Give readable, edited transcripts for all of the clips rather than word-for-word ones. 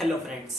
Hello friends,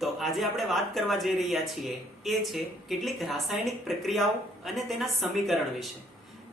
તો આજે આપણે વાત કરવા જઈ રહ્યા છીએ એ છે કેટલીક રાસાયણિક પ્રક્રિયાઓ અને તેના સમીકરણ વિશે.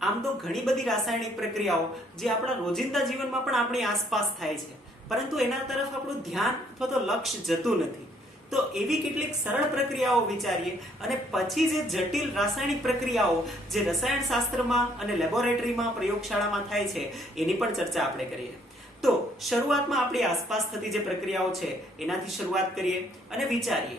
આમ તો ઘણી બધી રાસાયણિક પ્રક્રિયાઓ જે આપણા રોજિંદા જીવનમાં પણ આપણી આસપાસ થાય છે, પરંતુ એના તરફ આપણું ધ્યાન અથવા તો લક્ષ્ય જતું નથી. તો એવી કેટલીક સરળ પ્રક્રિયાઓ વિચારીએ અને પછી જે જટિલ રાસાયણિક પ્રક્રિયાઓ જે રસાયણ શાસ્ત્રમાં અને લેબોરેટરીમાં પ્રયોગશાળામાં થાય છે એની પણ ચર્ચા આપણે કરીએ. તો શરૂઆતમાં આપણી આસપાસ થતી જે પ્રક્રિયાઓ છે એનાથી શરૂઆત કરીએ અને વિચારીએ.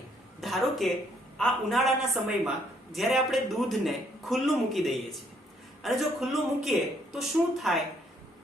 ધારો કે આ ઉનાળાના સમયમાં જ્યારે આપણે દૂધને ખુલ્લું મૂકી દઈએ છીએ અને જો ખુલ્લું મૂકીએ તો શું થાય,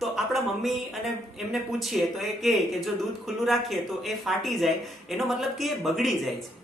તો આપણા મમ્મી અને એમને પૂછીએ તો એ કહે કે જો દૂધ ખુલ્લું રાખીએ તો એ ફાટી જાય, એનો મતલબ કે એ બગડી જાય છે.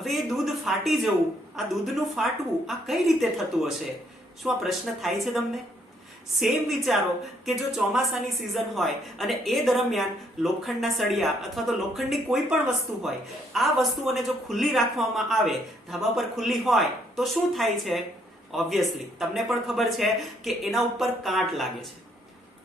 હવે એ દૂધ ફાટી જવું, આ દૂધનું ફાટવું, આ કઈ રીતે થતું હશે? શું આ પ્રશ્ન થાય છે તમને? સેમ વિચારો કે જો ચોમાસાની સિઝન હોય અને એ દરમિયાન લોખંડના સળિયા અથવા તો લોખંડની કોઈ પણ વસ્તુ હોય, આ વસ્તુઓને જો ખુલ્લી રાખવામાં આવે, ધાબા પર ખુલ્લી હોય તો શું થાય છે? ઓબ્વિયસલી તમને પણ ખબર છે કે એના ઉપર કાંટ લાગે છે.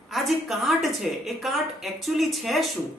આ જે કાંટ છે એ કાંટ એકચ્યુઅલી છે શું?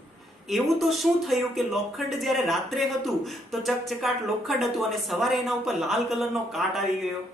એવું તો શું થયું કે લોખંડ જ્યારે રાત્રે હતું તો ચકચકાટ લોખંડ હતું અને સવારે એના ઉપર લાલ કલરનો કાંટ આવી ગયો.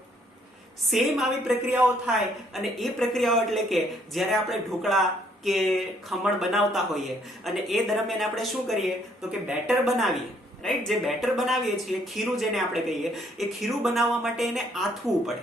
સેમ આવી પ્રક્રિયાઓ થાય અને એ પ્રક્રિયાઓ એટલે કે જ્યારે આપણે ઢોકળા કે ખમણ બનાવતા હોઈએ અને એ દરમિયાન આપણે શું કરીએ તો કે બેટર બનાવીએ, રાઈટ? જે બેટર બનાવીએ છીએ, ખીરું જેને આપણે કહીએ, એ ખીરું બનાવવા માટે એને આથવું પડે,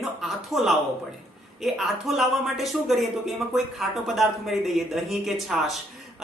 એનો આથો લાવવો પડે. એ આથો લાવવા માટે શું કરીએ તો કે એમાં કોઈ ખાટો પદાર્થ ઉમેરી દઈએ, દહીં કે છાશ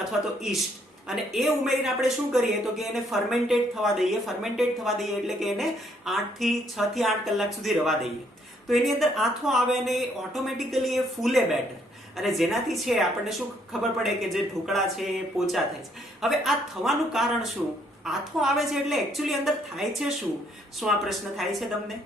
અથવા તો ઈસ્ટ, અને એ ઉમેરીને આપણે શું કરીએ તો કે એને ફર્મેન્ટેડ થવા દઈએ. ફર્મેન્ટેડ થવા દઈએ એટલે કે એને 6 થી 8 કલાક સુધી રવા દઈએ. તો એની અંદર આથો આવે અને ઓટોમેટિકલી એ ફૂલે બેટર, અને જેનાથી છે આપણને શું ખબર પડે કે જે ઢોકળા છે એ પોચા થાય છે. હવે આ થવાનું કારણ શું? આથો આવે છે એટલે એકચ્યુઅલી અંદર થાય છે શું? શું આ પ્રશ્ન થાય છે તમને?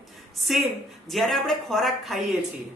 સેમ જ્યારે આપણે ખોરાક ખાઈએ છીએ,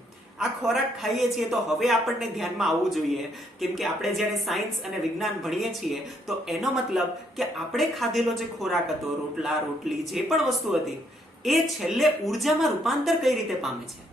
આ ખોરાક ખાઈએ છીએ તો હવે આપણને ધ્યાનમાં આવવું જોઈએ, કેમ કે આપણે જ્યારે સાયન્સ અને વિજ્ઞાન ભણીએ છીએ તો એનો મતલબ કે આપણે ખાધેલો જે ખોરાક હતો, રોટલા રોટલી જે પણ વસ્તુ હતી, એ છેલ્લે ઉર્જામાં રૂપાંતર કઈ રીતે પામે છે,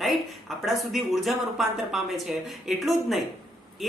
રાઈટ? આપણા સુધી ઉર્જામાં રૂપાંતર પામે છે. એટલું જ નહીં,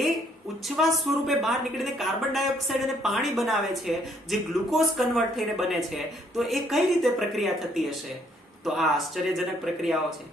એ ઉચ્છવાસ સ્વરૂપે બહાર નીકળીને કાર્બન ડાયોક્સાઇડ અને પાણી બનાવે છે, જે ગ્લુકોઝ કન્વર્ટ થઈને બને છે. તો એ કઈ રીતે પ્રક્રિયા થતી હશે? તો આ આશ્ચર્યજનક પ્રક્રિયાઓ છે.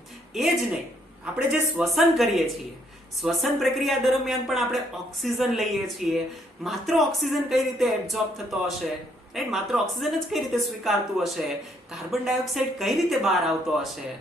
એ જ નહીં, આપણે જે શ્વસન કરીએ છીએ, શ્વસન પ્રક્રિયા દરમિયાન પણ આપણે ઓક્સિજન લઈએ છીએ. માત્ર ઓક્સિજન કઈ રીતે એબ્ઝોર્બ થતો હશે, રાઈટ? માત્ર ઓક્સિજન જ કઈ રીતે સ્વીકારતું હશે? કાર્બન ડાયોક્સાઇડ કઈ રીતે બહાર આવતો હશે,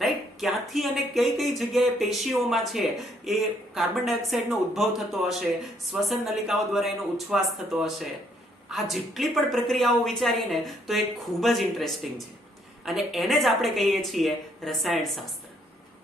રાઈટ? ક્યાંથી અને કઈ કઈ જગ્યાએ પેશીઓમાં છે એ કાર્બન ડાયોક્સાઇડનો ઉદ્ભવ થતો હશે, શ્વસન નલિકાઓ દ્વારા એનો ઉચ્છવાસ થતો હશે. આ જેટલી પણ પ્રક્રિયાઓ વિચારીએ ને તો એ ખૂબ જ ઇન્ટરેસ્ટિંગ છે અને એને જ આપણે કહીએ છીએ રસાયણ શાસ્ત્ર,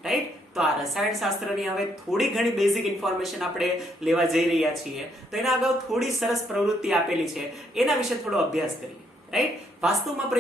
રાઈટ? તો આ રસાયણ શાસ્ત્રની હવે થોડી ઘણી બેઝિક ઇન્ફોર્મેશન આપણે લેવા જઈ રહ્યા છીએ. તો એના અગાઉ થોડી સરસ પ્રવૃત્તિ આપેલી છે, એના વિશે થોડો અભ્યાસ કરીએ, રાઈટ? વાસ્તવમાં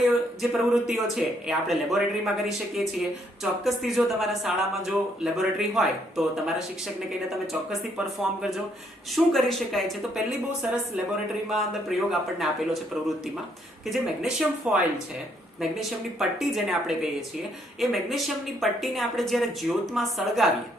જે પ્રવૃત્તિઓ છે એ આપણે લેબોરેટરીમાં કરી શકીએ છીએ. ચોક્કસથી જો તમારા શાળામાં જો લેબોરેટરી હોય તો તમારા શિક્ષકને કહીને તમે ચોક્કસથી પરફોર્મ કરજો. શું કરી શકાય છે? તો પહેલી બહુ સરસ લેબોરેટરીમાં અંદર પ્રયોગ આપણને આપેલો છે પ્રવૃત્તિમાં, કે જે મેગ્નેશિયમ ફોઇલ છે, મેગ્નેશિયમની પટ્ટી જેને આપણે કહીએ છીએ, એ મેગ્નેશિયમની પટ્ટીને આપણે જ્યારે જ્યોતમાં સળગાવીએ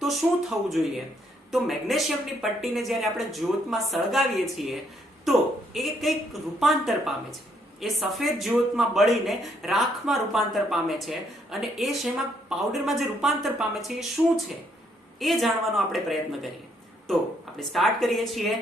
તો શું થવું જોઈએ? તો મેગ્નેશિયમની પટ્ટીને જ્યારે આપણે જ્યોતમાં સળગાવીએ છીએ તો એ કંઈક રૂપાંતર પામે છે. એ સફેદ જ્યોતમાં બળીને રાખમાં રૂપાંતર પામે છે, અને એ શેમાં, પાવડરમાં જે રૂપાંતર પામે છે એ શું છે એ જાણવાનો આપણે પ્રયત્ન કરીએ. તો આપણે સ્ટાર્ટ કરીએ છીએ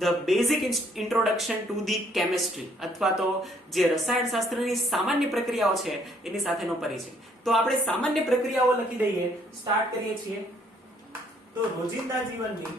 the basic introduction to the chemistry, અથવા તો જે રસાયણ શાસ્ત્રની સામાન્ય પ્રક્રિયાઓ છે એની સાથેનો પરિચય. તો આપણે સામાન્ય પ્રક્રિયાઓ લખી દઈએ, સ્ટાર્ટ કરીએ છીએ. તો રોજિંદા જીવનની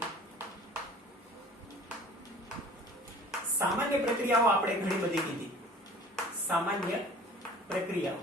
સામાન્ય પ્રક્રિયાઓ આપણે ઘણી બધી કીધી. સામાન્ય પ્રક્રિયાઓ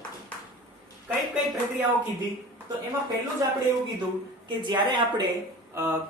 કઈ કઈ પ્રક્રિયાઓ કીધી? તો એમાં પહેલું જ આપણે એવું કીધું કે જ્યારે આપણે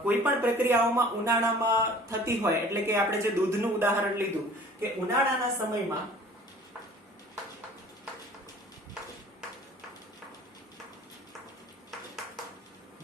કોઈ પણ પ્રક્રિયાઓમાં ઉનાળામાં થતી હોય, એટલે કે આપણે જે દૂધનું ઉદાહરણ લીધું કે ઉનાળાના સમયમાં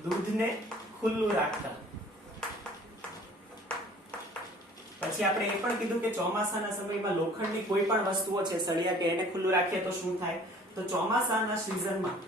દૂધને ખુલ્લું રાખતા. પછી આપણે એ પણ કીધું કે ચોમાસાના સમયમાં લોખંડની કોઈ પણ વસ્તુઓ છે, સળિયા કે એને ખુલ્લું રાખીએ તો શું થાય? તો ચોમાસાના સિઝનમાં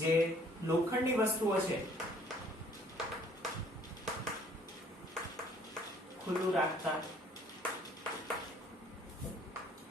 જે લોખંડની વસ્તુઓ છે ખુલ્લું રાખતા.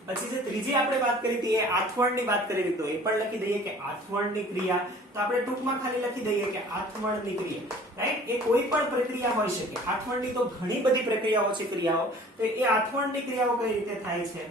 પછી જે ત્રીજી આપણે વાત કરી હતી એ આથવણની વાત કરી તો એ પણ લખી દઈએ કે આથવણની ક્રિયા. તો આપણે ટૂંકમાં ખાલી લખી દઈએ કે આથવણની ક્રિયા, રાઈટ? એ કોઈ પણ પ્રક્રિયા હોઈ શકે. આથવણની તો ઘણી બધી પ્રક્રિયાઓ છે, ક્રિયાઓ. તો એ આથવણની ક્રિયાઓ કઈ રીતે થાય છે?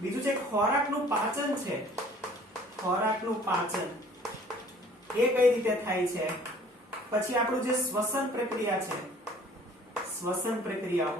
બીજું છે ખોરાકનું પાચન છે. ખોરાકનું પાચન એ કઈ રીતે થાય છે? પછી આપણું જે શ્વસન પ્રક્રિયા છે, શ્વસન પ્રક્રિયાઓ,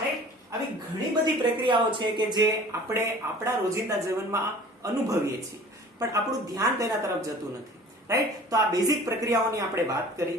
રાઈટ? આવી ઘણી બધી પ્રક્રિયાઓ છે કે જે આપણે આપણા રોજિંદા જીવનમાં અનુભવીએ છીએ, પણ આપણું ધ્યાન તેના તરફ જતું નથી, રાઈટ? તો આ બેઝિક પ્રક્રિયાઓની આપણે વાત કરી.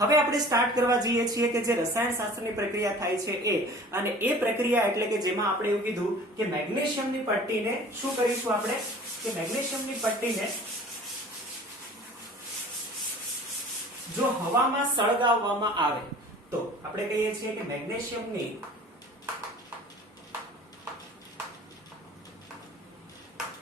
હવે આપણે સ્ટાર્ટ કરવા જઈએ છીએ કે જે રસાયણશાસ્ત્રની પ્રક્રિયા થાય છે એ, અને એ પ્રક્રિયા એટલે કે જેમાં આપણે એવું કીધું કે મેગ્નેશિયમની પટ્ટીને શું કરીશું આપણે? કે મેગ્નેશિયમની પટ્ટીને જો હવામાં સળગાવવામાં આવે તો આપણે કહીએ છીએ કે મેગ્નેશિયમની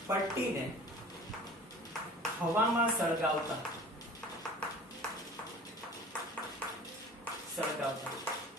પટ્ટીને હવામાં સળગાવતા.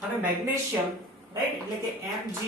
હવે મેગ્નેશિયમ, રાઈટ, એટલે કે Mg,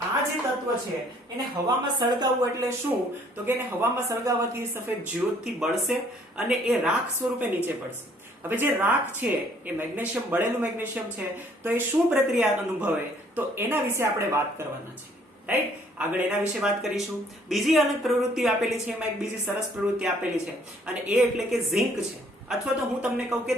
આ જે તત્વ છે એને હવામાં સળગાવવું એટલે શું? તો કે એને હવામાં સળગાવવાથી સફેદ જ્યોતથી બળશે અને એ રાખ સ્વરૂપે નીચે પડશે. હવે જે રાખ છે એ મેગ્નેશિયમ, બળેલું મેગ્નેશિયમ છે, તો એ શું પ્રક્રિયા અનુભવે? તો એના વિશે આપણે વાત કરવાના છે, રાઈટ? આગળ એના વિશે વાત કરીશું. બીજી અનેક પ્રવૃત્તિ આપેલી છે, એમાં એક બીજી સરસ પ્રવૃત્તિ આપેલી છે અને એ એટલે કે ઝિંક છે, અથવા તો હું તમને કહું કે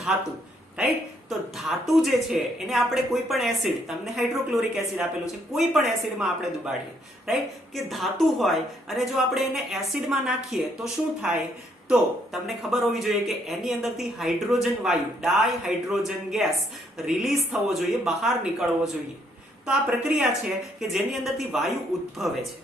ધાતુ, રાઈટ? તો ધાતુ જે છે એને આપણે કોઈ પણ એસિડ, તમને હાઇડ્રોક્લોરિક એસિડ આપેલું છે, કોઈ પણ એસિડમાં આપણે ડુબાડીએ, રાઈટ? કે ધાતુ હોય અને જો આપણે એને એસિડમાં નાખીએ તો શું થાય? તો તમને ખબર હોવી જોઈએ કે એની અંદરથી હાઇડ્રોજન વાયુ, ડાયહાઇડ્રોજન ગેસ રિલીઝ થવો જોઈએ, બહાર નીકળવો જોઈએ. તો આ પ્રક્રિયા છે કે જેની અંદરથી વાયુ ઉદ્ભવે છે,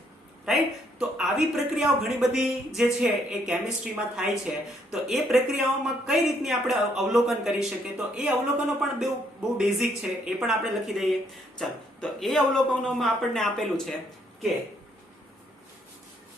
રાઈટ? તો આવી પ્રક્રિયાઓ ઘણી બધી જે છે એ કેમિસ્ટ્રીમાં થાય છે. તો એ પ્રક્રિયાઓમાં કઈ રીતની આપણે અવલોકન કરી શકીએ? તો એ અવલોકનો પણ બહુ બેઝિક છે, એ પણ આપણે લખી દઈએ. ચાલો, તો એ અવલોકનોમાં આપણને આપેલું છે કે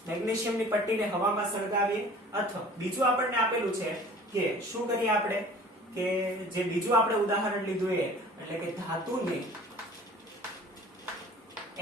મેગ્નેશિયમની પટ્ટીને હવામાં સળગાવીએ, અથવા બીજું આપણને આપેલું છે કે શું કરીએ આપણે? કે જે બીજું આપણે ઉદાહરણ લીધું એ એટલે કે ધાતુને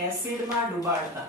એસિડમાં ડુબાડતા,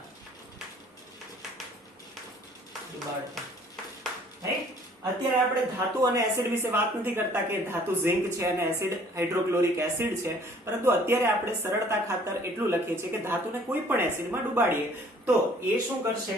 રાઈટ? અત્યારે આપણે ધાતુ અને એસિડ વિશે વાત નથી કરતા કે ધાતુ ઝિંક છે અને એસિડ હાઇડ્રોક્લોરિક એસિડ છે, પરંતુ અત્યારે આપણે સરળતા ખાતર એટલું લખીએ છીએ કે ધાતુને કોઈ પણ એસિડમાં ડુબાડીએ તો એ શું કરશે?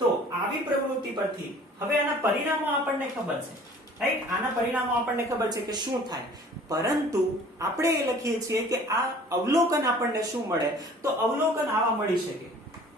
તો આવી પ્રવૃત્તિ પરથી હવે આના પરિણામો આપણને ખબર છે, રાઈટ? આના પરિણામો આપણને ખબર છે કે શું થાય, પરંતુ આપણે એ લખીએ છીએ કે આ અવલોકન આપણને શું મળે? તો અવલોકન આવા મળી શકે.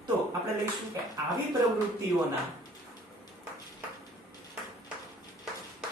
તો આપણે લઈશું કે આવી પ્રવૃત્તિઓના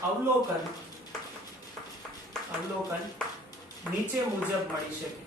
અવલોકન નીચે મુજબ મળી શકે.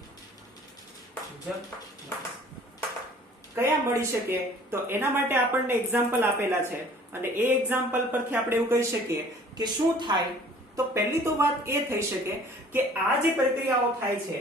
કયા મળી શકે? તો એના માટે આપણને એક્ઝામ્પલ આપેલા છે અને એ એક્ઝામ્પલ પરથી આપણે એવું કહી શકીએ કે શું થાય? તો પહેલી તો વાત એ થઈ શકે કે આ જે પ્રક્રિયાઓ થાય છે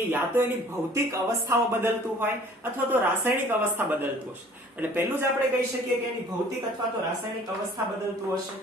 એ યા તો એની ભૌતિક અવસ્થાઓ બદલતું હોય અથવા તો રાસાયણિક અવસ્થા બદલતું હશે. એટલે પહેલું જ આપણે કહી શકીએ કે એની ભૌતિક અથવા તો રાસાયણિક અવસ્થા બદલતું હશે.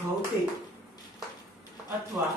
ભૌતિક અથવા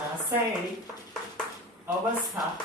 રાસાયણિક અવસ્થામાં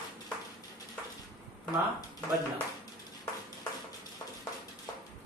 બદલાવ,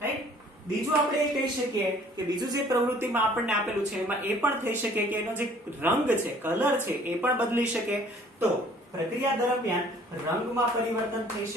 રાઈટ? બીજું આપણે એ કહી શકીએ કે બીજું જે પ્રવૃત્તિમાં આપણને આપેલું છે એમાં એ પણ થઈ શકે કે એનો જે રંગ છે, કલર છે, એ પણ બદલી શકે. તો પ્રક્રિયા દરમિયાન રંગમાં પરિવર્તન થઈ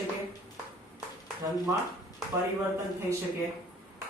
શકે,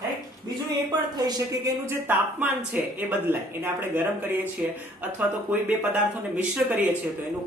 રાઈટ? બીજું એ પણ થઈ શકે કે એનું જે તાપમાન છે એ બદલાય. એને આપણે ગરમ કરીએ છીએ અથવા તો કોઈ બે પદાર્થોને મિશ્ર કરીએ છીએ તો એનું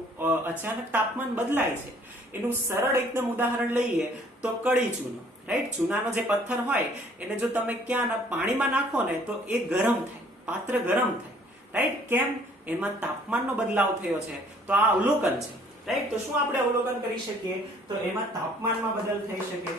અચાનક તાપમાન બદલાય છે. એનું સરળ એકદમ ઉદાહરણ લઈએ તો કળી ચૂનો, રાઈટ? ચૂનાનો જે પથ્થર હોય એને જો તમે ક્યાં પાણીમાં નાખો ને તો એ ગરમ થાય, પાત્ર ગરમ થાય, રાઈટ? કેમ? એમાં તાપમાનનો બદલાવ થયો છે. તો આ અવલોકન છે, રાઈટ? તો શું આપણે અવલોકન કરી શકીએ? તો એમાં તાપમાનમાં બદલ થઈ શકે,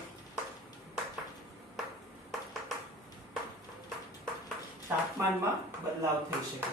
તાપમાનમાં બદલાવ થઈ શકે,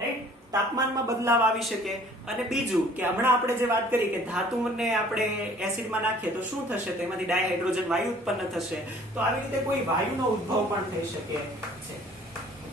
રાઈટ? તાપમાનમાં બદલાવ આવી શકે. અને બીજું કે હમણાં આપણે જે વાત કરી કે ધાતુને આપણે એસિડમાં નાખીએ તો શું થશે? તેમાંથી ડાયહાઇડ્રોજન વાયુ ઉત્પન્ન થશે. તો આવી રીતે કોઈ વાયુનો ઉદ્ભવ પણ થઈ શકે છે,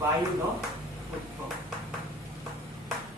વાયુનો ઉદ્ભવ.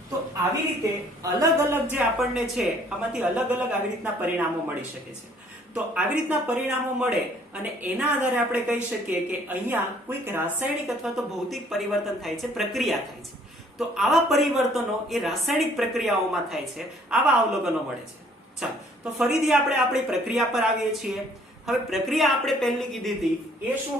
તો આવી રીતે અલગ અલગ જે આપણને છે આમાંથી અલગ અલગ આવી રીતના પરિણામો મળી શકે છે. તો આવી રીતના પરિણામો મળે અને એના આધારે આપણે કહી શકીએ કે અહીંયા કોઈક રાસાયણિક અથવા તો ભૌતિક પરિવર્તન થાય છે, પ્રક્રિયા થાય છે. તો આવા પરિવર્તનો એ રાસાયણિક પ્રક્રિયાઓમાં થાય છે, આવા અવલોકનો મળે છે. ચાલો તો ફરીથી આપણે આપણી પ્રક્રિયા પર આવીએ છીએ. હવે પ્રક્રિયા આપણે પહેલી કીધી હતી એ શું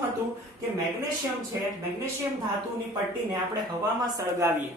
હતું કે મેગ્નેશિયમ છે, મેગ્નેશિયમ ધાતુની પટ્ટીને આપણે હવામાં સળગાવીએ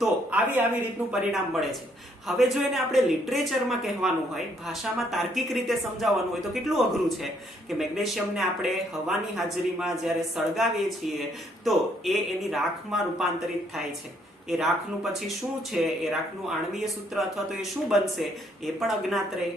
તો આવી રીતનું પરિણામ મળે છે. હવે જો એને આપણે લિટરેચરમાં કહેવાનું હોય, ભાષામાં તાર્કિક રીતે સમજાવવાનું હોય તો કેટલું અઘરું છે કે મેગ્નેશિયમને આપણે હવાની હાજરીમાં જ્યારે સળગાવીએ છીએ તો એની રાખમાં રૂપાંતરિત થાય છે. એ રાખનું પછી શું છે, એ રાખનું આણ્વીય સૂત્ર અથવા તો એ શું બનશે એ પણ અજ્ઞાત રહે.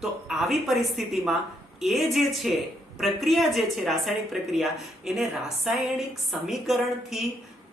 તો આવી પરિસ્થિતિમાં એ જે છે પ્રક્રિયા જે છે રાસાયણિક પ્રક્રિયા, એને રાસાયણિક સમીકરણથી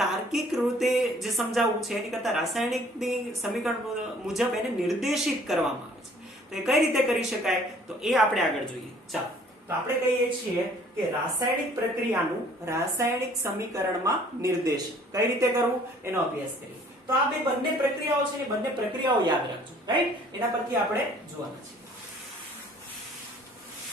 તાર્કિક રીતે જે સમજાવવું છે એની કરતા રાસાયણિકની સમીકરણ મુજબ એને નિર્દેશિત કરવામાં આવે છે. તો એ કઈ રીતે કરી શકાય તો એ આપણે આગળ જોઈએ. ચાલો તો આપણે કહીએ છીએ કે રાસાયણિક પ્રક્રિયાનું રાસાયણિક સમીકરણમાં નિર્દેશન કઈ રીતે કરવું એનો અભ્યાસ કરીએ. તો આ બે બંને પ્રક્રિયાઓ છે ને બંને પ્રક્રિયાઓ યાદ રાખજો, રાઈટ? એના પરથી આપણે જોવાના છે.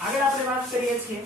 આગળ આપણે વાત કરીએ છીએ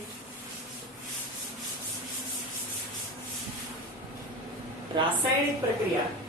રાસાયણિક પ્રક્રિયાનું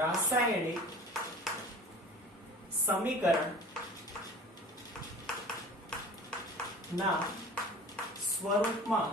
રાસાયણિક સમીકરણ ના સ્વરૂપમાં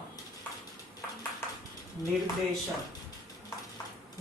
નિર્દેશન.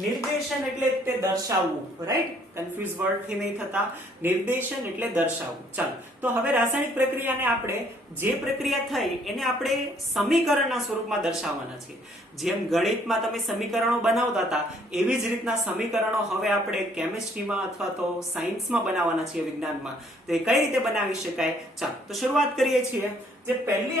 નિર્દેશન એટલે તે દર્શાવવું, રાઈટ? કન્ફ્યુઝ વર્ડ થી નહીં થતા. નિર્દેશન એટલે દર્શાવવું. ચાલો તો હવે રાસાયણિક પ્રક્રિયાને આપણે જે પ્રક્રિયા થઈ એને આપણે સમીકરણના સ્વરૂપમાં દર્શાવવાના છીએ. જેમ ગણિતમાં તમે સમીકરણો બનાવતા હતા એવી જ રીતના સમીકરણો હવે આપણે કેમિસ્ટ્રીમાં અથવા તો સાયન્સમાં બનાવવાના છીએ, વિજ્ઞાનમાં. તો એ કઈ રીતે બનાવી શકાય? ચાલો તો શરૂઆત કરીએ છીએ. જે પહેલી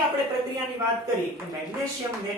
આપણે પ્રક્રિયાની વાત કરી કે મેગ્નેશિયમને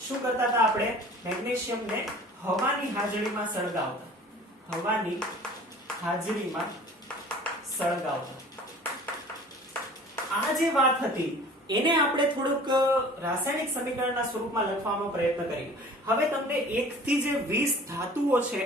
શું કરતા હતા આપણે? મેગ્નેશિયમને હવાની હાજરીમાં સળગાવતા. હવાની હાજરીમાં સળગાવતા. આ જે વાત હતી એને આપણે થોડુંક રાસાયણિક સમીકરણના સ્વરૂપમાં લખવાનો પ્રયત્ન કરીએ. હવે તમને 1 થી જે 20 ધાતુઓ છે,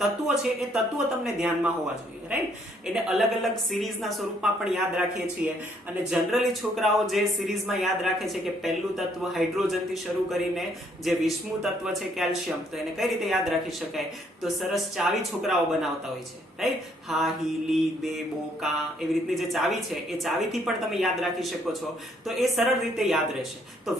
તત્વો છે, એ તત્વો તમને ધ્યાનમાં હોવા જોઈએ, રાઈટ? એને અલગ અલગ સિરીઝના સ્વરૂપમાં પણ યાદ રાખીએ છીએ અને જનરલી છોકરાઓ જે સિરીઝમાં યાદ રાખે છે કે પહેલું તત્વ હાઇડ્રોજન થી શરૂ કરીને જે 20મું તત્વ છે કેલ્શિયમ, તો એને કઈ રીતે યાદ રાખી શકાય? તો સરસ ચાવી છોકરાઓ બનાવતા હોય છે, રાઈટ? હા, હી, લી, બે, બો, કા એવી રીતની જે ચાવી છે એ ચાવીથી પણ તમે યાદ રાખી શકો છો. તો એ સરળ રીતે યાદ રહેશે. તો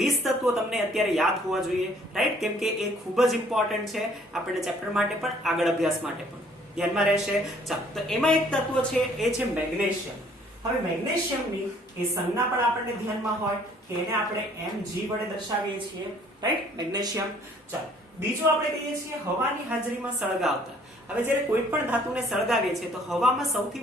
20 તત્વો તમને અત્યારે યાદ હોવા જોઈએ, રાઈટ? કેમ કે એ ખૂબ જ ઇમ્પોર્ટન્ટ છે આપણને ચેપ્ટર માટે પણ, આગળ અભ્યાસ માટે પણ ધ્યાનમાં રહેશે. ચાલો તો એમાં એક તત્વ છે એ છે મેગ્નેશિયમ. હવે મેગ્નેશિયમની એ સંજ્ઞા પણ આપણને ધ્યાનમાં હોય કે એને આપણે Mg વડે દર્શાવીએ છીએ, રાઈટ? મેગ્નેશિયમ. ચાલો બીજું આપણે કહીએ છીએ હવાની હાજરીમાં સળગાવતા. હવે જ્યારે કોઈ પણ ધાતુને સળગાવીએ છીએ તો હવામાં સૌથી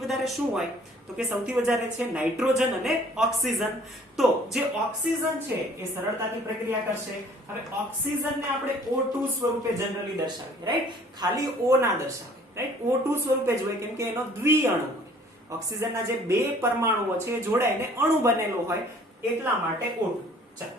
વધારે શું હોય? તો કે સૌથી વધારે છે નાઇટ્રોજન અને ઓક્સિજન. તો જે ઓક્સિજન છે એ સરળતાથી પ્રક્રિયા કરશે. હવે ઓક્સિજનને આપણે O2 સ્વરૂપે જનરલી દર્શાવીએ, રાઈટ? ખાલી O ના દર્શાવે, રાઈટ? O2 સ્વરૂપે જ હોય કેમ કે એનો દ્વિઅણુ હોય. ઓક્સિજનના જે બે પરમાણુઓ છે એ જોડાઈને અણુ બનેલો હોય એટલા માટે O2. ચાલો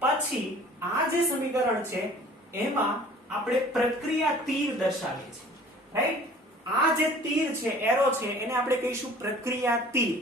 પછી આ જે સમીકરણ છે એમાં આપણે પ્રક્રિયા તીર દર્શાવીએ છીએ, રાઈટ? આ જે તીર છે, એરો છે, એને આપણે કહીશું પ્રક્રિયા તીર.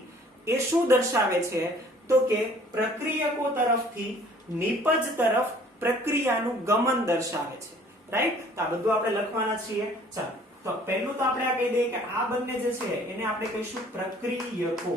એ શું દર્શાવે છે? તો કે પ્રક્રિયકો તરફથી નિપજ તરફ પ્રક્રિયાનું ગમન દર્શાવે છે, રાઈટ? તો આ બધું આપણે લખવાના છીએ. ચાલો તો પહેલું તો આપણે આ કહી દઈએ કે આ બંને જે છે એને આપણે કહીશું પ્રક્રિયકો.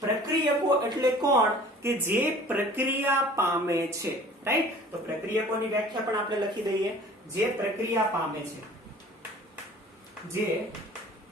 પ્રક્રિયકો એટલે કોણ? કે જે પ્રક્રિયા પામે છે, રાઈટ? તો પ્રક્રિયકોની વ્યાખ્યા પણ આપણે લખી દઈએ. જે પ્રક્રિયા પામે છે, જે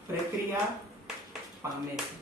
પ્રક્રિયા પામે છે,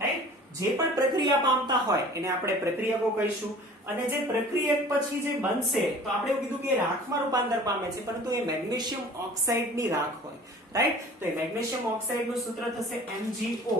રાઈટ? જે પણ પ્રક્રિયા પામતા હોય એને આપણે પ્રક્રિયકો કહીશું. અને જે પ્રક્રિયક પછી જે બનશે તો આપણે એવું કીધું કે રાખમાં રૂપાંતર પામે છે, પરંતુ એ મેગ્નેશિયમ ઓક્સાઇડની રાખ હોય, રાઈટ? તો એ મેગ્નેશિયમ ઓક્સાઇડનું સૂત્ર થશે MgO.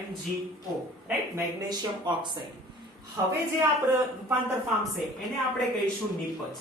MgO, right? Magnesium oxide. હવે જે આ રૂપાંતર પામશે એને આપણે કહીશું નિપજ.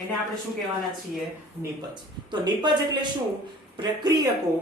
એને આપણે શું કહેવાના છીએ? નિપજ. તો નિપજ એટલે શું? પ્રક્રિયકો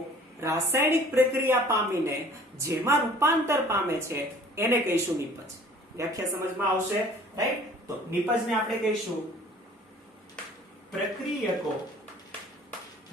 રાસાયણિક પ્રક્રિયા પામીને જેમાં રૂપાંતર પામે છે એને કહીશું નિપજ. વ્યાખ્યા સમજમાં આવશે, રાઈટ? તો નિપજને આપણે કહીશું પ્રક્રિયકો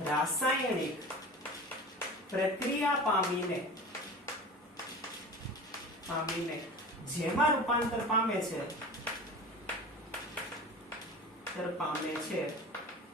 રાસાયણિક પ્રક્રિયા પામીને જેમાં રૂપાંતર પામે છે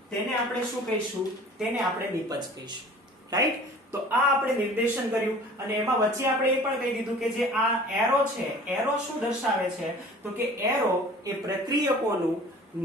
તેને આપણે શું કહીશું? તેને આપણે નિપજ કહીશું, રાઈટ? તો આ આપણે નિર્દેશન કર્યું અને એમાં વચ્ચે આપણે એ પણ કહી દીધું કે જે આ એરો છે, એરો શું દર્શાવે છે? તો કે એરો એ પ્રક્રિયકોનું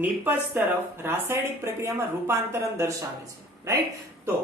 નિપજ તરફ રાસાયણિક પ્રક્રિયામાં રૂપાંતરણ દર્શાવે છે, રાઈટ? તો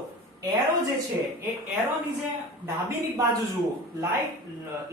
એરો જે છે એ એરોની જે ડાબીની બાજુ જુઓ,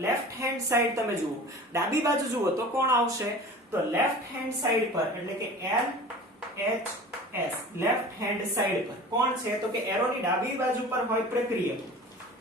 લેફ્ટ હેન્ડ સાઈડ તમે જુઓ, ડાબી બાજુ જુઓ તો કોણ આવશે? તો લેફ્ટ હેન્ડ સાઈડ પર એટલે કે LHS લેફ્ટ હેન્ડ સાઈડ પર કોણ છે? તો કે એરોની ડાબી બાજુ પર હોય પ્રક્રિયકો,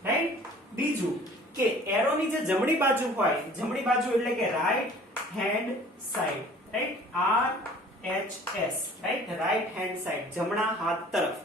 રાઈટ? બીજું કે એરોની જે જમણી બાજુ હોય, જમણી બાજુ એટલે કે right hand side, right? RHS, right? Right hand side, જમણા હાથ તરફ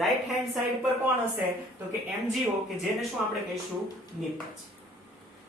રાઈટ હેન્ડ સાઈડ પર કોણ હશે? તો કે MgO કે જેને શું આપણે કહીશું? નિપજ.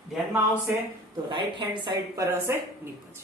ધ્યાનમાં આવશે? તો રાઈટ હેન્ડ સાઈડ પર હશે નિપજ.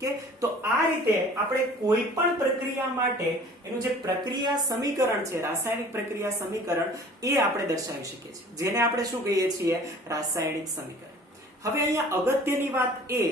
કે તો આ રીતે આપણે કોઈ પણ પ્રક્રિયા માટે એનું જે પ્રક્રિયા સમીકરણ છે, રાસાયણિક પ્રક્રિયા સમીકરણ, એ આપણે દર્શાવી શકીએ છીએ, જેને આપણે શું કહીએ છીએ? રાસાયણિક સમીકરણ. હવે અહીંયા અગત્યની વાત એ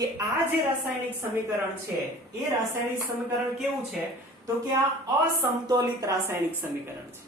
કે આ જે રાસાયણિક સમીકરણ છે એ રાસાયણિક સમીકરણ કેવું છે? તો કે આ અસમતોલિત રાસાયણિક સમીકરણ છે.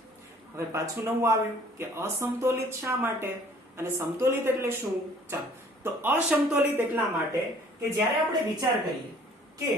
હવે પાછું નવું આવ્યું કે અસમતોલિત શા માટે અને સમતોલિત એટલે શું? ચાલો, તો અસમતોલિત એટલા માટે કે જ્યારે આપણે વિચાર કરીએ કે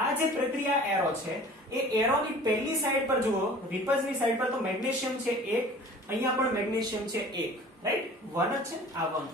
આ જે પ્રક્રિયા એરો છે એ એરોની પહેલી સાઈડ પર જુઓ, રિપજની સાઈડ પર તો મેગ્નેશિયમ છે 1, અહીંયા પણ મેગ્નેશિયમ છે 1, રાઈટ? 1 જ છે, આ 1,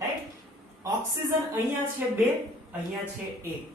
રાઈટ? ઓક્સિજન અહીંયા છે 2, અહીંયા છે 1.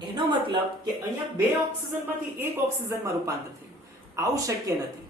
એનો મતલબ કે અહીંયા 2 ઓક્સિજનમાંથી 1 ઓક્સિજનમાં રૂપાંતર થયું. આવું શક્ય નથી.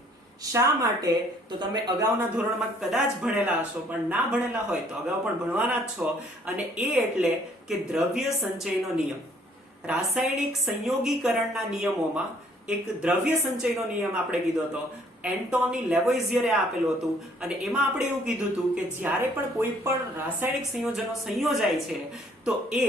શા માટે? તો તમે અગાઉના ધોરણમાં કદાચ ભણેલા હશો, પણ ના ભણેલા હોય તો અગાઉ પણ ભણવાના જ છો. અને એ એટલે કે દ્રવ્ય સંચયનો નિયમ. રાસાયણિક સંયોગીકરણના નિયમોમાં એક દ્રવ્ય સંચયનો નિયમ આપણે કીધો હતો, એન્ટોની લેવોઇઝિયરે આપેલું હતું. અને એમાં આપણે એવું કીધું હતું કે જ્યારે પણ કોઈ પણ રાસાયણિક સંયોજનો સંયોજાય છે તો એ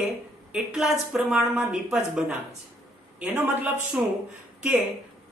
એટલા જ પ્રમાણમાં નિપજ બનાવે છે. એનો મતલબ શું? કે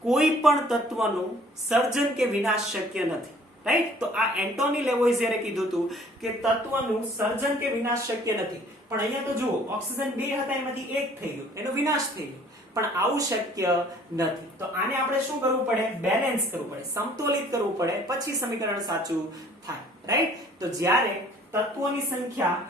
કોઈ પણ તત્વનું સર્જન કે વિનાશ શક્ય નથી, રાઈટ? તો આ એન્ટોની લેવોઇઝિયરે કીધું હતું કે તત્વનું સર્જન કે વિનાશ શક્ય નથી. પણ અહીંયા તો જુઓ, ઓક્સિજન 2 હતા એમાંથી 1 થઈ ગયો, એનો વિનાશ થઈ ગયો. પણ આવું શક્ય નથી. તો આને આપણે શું કરવું પડે? બેલેન્સ કરવું પડે, સમતોલિત કરવું પડે, પછી સમીકરણ સાચું થાય, રાઈટ? તો જ્યારે તત્વોની સંખ્યા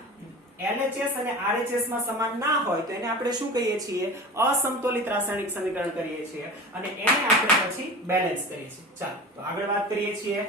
LHS અને RHS માં સમાન ના હોય તો એને આપણે શું કહીએ છીએ? અસમતોલિત રાસાયણિક સમીકરણ કરીએ છીએ અને એને આપણે પછી બેલેન્સ કરીએ છીએ. ચાલો, તો આગળ વાત કરીએ છીએ.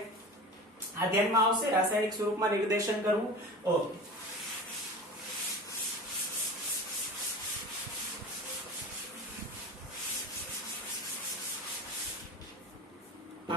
આ ધ્યાનમાં આવશે, રાસાયણિક સ્વરૂપમાં નિર્દેશન કરવું. ઓકે,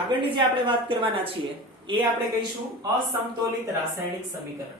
આગળની જે આપણે વાત કરવાના છીએ એ આપણે કહીશું અસમતોલિત રાસાયણિક સમીકરણ.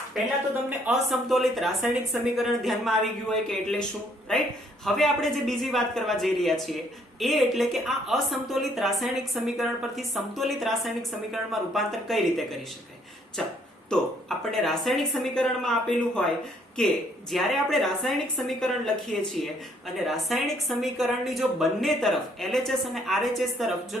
પહેલા તો તમને અસમતોલિત રાસાયણિક સમીકરણ ધ્યાનમાં આવી ગયું હોય કે એટલે શું, રાઈટ? હવે આપણે જે બીજી વાત કરવા જઈ રહ્યા છીએ એ એટલે કે આ અસમતોલિત રાસાયણિક સમીકરણ પરથી સમતોલિત રાસાયણિક સમીકરણમાં રૂપાંતર કઈ રીતે કરી શકાય. ચાલો, તો આપણે રાસાયણિક સમીકરણમાં આપેલું હોય કે જ્યારે આપણે રાસાયણિક સમીકરણ લખીએ છીએ અને રાસાયણિક સમીકરણની જો બંને તરફ LHS અને RHS તરફ જો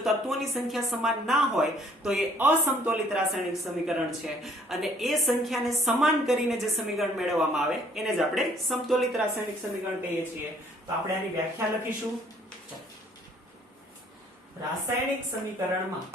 તત્વોની સંખ્યા સમાન ના હોય તો એ અસમતોલિત રાસાયણિક સમીકરણ છે. અને એ સંખ્યાને સમાન કરીને જે સમીકરણ મેળવવામાં આવે એને જ આપણે સમતોલિત રાસાયણિક સમીકરણ કહીએ છીએ. તો આપણે આની વ્યાખ્યા લખીશું. રાસાયણિક સમીકરણમાં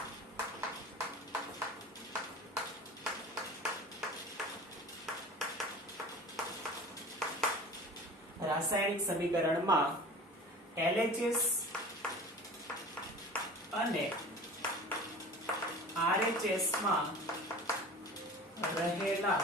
LHS અને RHS માં રહેલા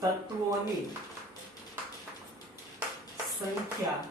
તત્વોની સંખ્યા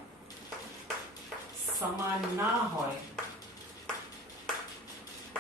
સમાન ના હોય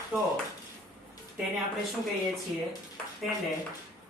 તો તેને આપણે શું કહીએ છીએ? તેને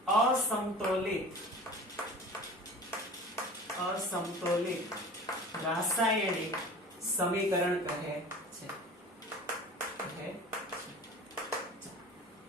અસમતોલિત રાસાયણિક સમીકરણ કહે છે.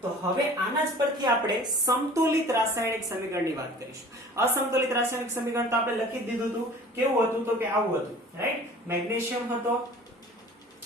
તો હવે આના જ પરથી આપણે સમતોલિત રાસાયણિક સમીકરણની વાત કરીશું. અસમતોલિત રાસાયણિક સમીકરણ તો આપણે લખી જ દીધું હતું. કેવું હતું? તો કે આવું હતું, રાઈટ? મેગ્નેશિયમ હતો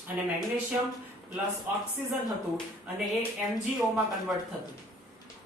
અને મેગ્નેશિયમ પ્લસ ઓક્સિજન હતું અને એ MgO માં કન્વર્ટ થતું.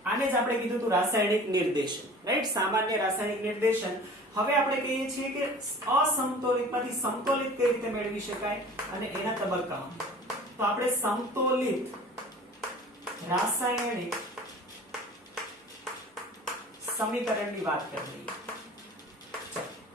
આને જ આપણે કીધું હતું રાસાયણિક નિર્દેશન, રાઈટ? સામાન્ય રાસાયણિક નિર્દેશન. હવે આપણે કહીએ છીએ કે અસમતોલિતમાંથી સમતોલિત કઈ રીતે મેળવી શકાય અને એના તબક્કાઓ. તો આપણે સમતોલિત રાસાયણિક સમીકરણની વાત કરી લઈએ.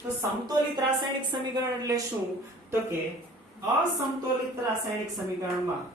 તો સમતોલિત રાસાયણિક સમીકરણ એટલે શું? તો કે અસમતોલિત રાસાયણિક સમીકરણમાં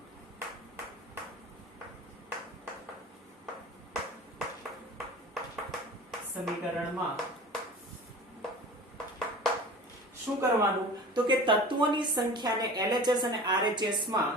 શું કરવાનું? તો કે તત્વોની સંખ્યાને LHS અને RHS માં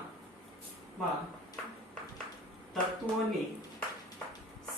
તત્વોની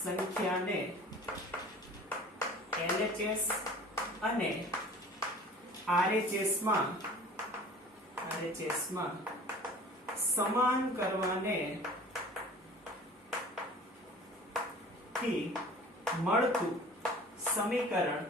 સંખ્યાને LHS અને RHS માં સમાન કરવાને થી મળતું સમીકરણ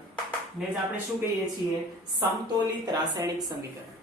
ને જ આપણે શું કહીએ છીએ? સમતોલિત રાસાયણિક સમીકરણ.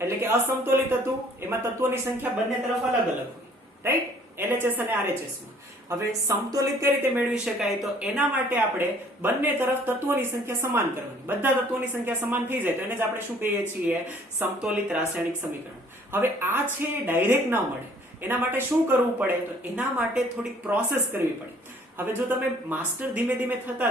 એટલે કે અસમતોલિત હતું, એમાં તત્વોની સંખ્યા બંને તરફ અલગ અલગ હોય, રાઈટ? LHS અને RHS માં. હવે સમતોલિત કઈ રીતે મેળવી શકાય? તો એના માટે આપણે બંને તરફ તત્વોની સંખ્યા સમાન કરવાની. બધા તત્વોની સંખ્યા સમાન થઈ જાય તો એને જ આપણે શું કહીએ છીએ? સમતોલિત રાસાયણિક સમીકરણ. હવે આ છે ડાયરેક્ટ ના મળે. એના માટે શું કરવું પડે? તો એના માટે થોડીક પ્રોસેસ કરવી પડે. હવે જો તમે માસ્ટર ધીમે ધીમે થતા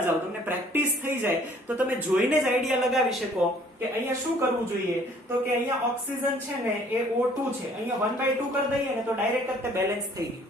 જાઓ, તમને પ્રેક્ટિસ થઈ જાય તો તમે જોઈને જ આઈડિયા લગાવી શકો કે અહીંયા શું કરવું જોઈએ. તો કે અહીંયા ઓક્સિજન છે ને એ O2 છે, અહીંયા 1/2 કરી દઈએ ને તો ડાયરેક્ટ જ તે બેલેન્સ થઈ ગયું.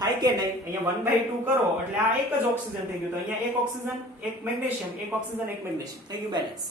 થાય કે નહીં? અહીંયા 1/2 કરો એટલે આ એક જ ઓક્સિજન થઈ ગયું. તો અહીંયા એક ઓક્સિજન એક મેગ્નેશિયમ, એક ઓક્સિજન એક મેગ્નેશિયમ થઈ ગયું બેલેન્સ.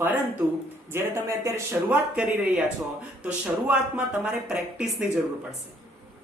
પરંતુ જ્યારે તમે અત્યારે શરૂઆત કરી રહ્યા છો તો શરૂઆતમાં તમારે પ્રેક્ટિસની જરૂર પડશે.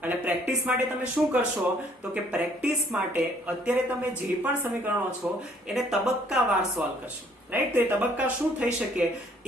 અને પ્રેક્ટિસ માટે તમે શું કરશો? તો કે પ્રેક્ટિસ માટે અત્યારે તમે જે પણ સમીકરણો છો એને તબક્કાવાર સોલ્વ કરશો, રાઈટ? તો એ તબક્કા શું થઈ શકે?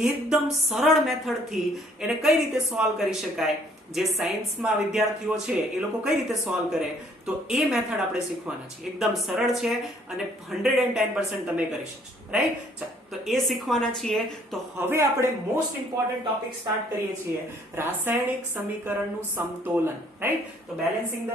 એકદમ સરળ મેથડથી એને કઈ રીતે સોલ્વ કરી શકાય, જે સાયન્સમાં વિદ્યાર્થીઓ છે એ લોકો કઈ રીતે સોલ્વ કરે, તો એ મેથડ આપણે શીખવાના છે. એકદમ સરળ છે અને 110% તમે કરી શકશો, રાઈટ? ચાલો, તો એ શીખવાના છીએ. તો હવે આપણે મોસ્ટ ઇમ્પોર્ટન્ટ ટોપિક સ્ટાર્ટ કરીએ છીએ, રાસાયણિક સમીકરણનું સમતોલન, રાઈટ? તો બેલેન્સિંગ ધ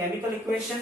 કેમિકલ ઇક્વેશન.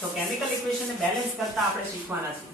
તો કેમિકલ ઇક્વેશનને બેલેન્સ કરતા આપણે શીખવાના છીએ.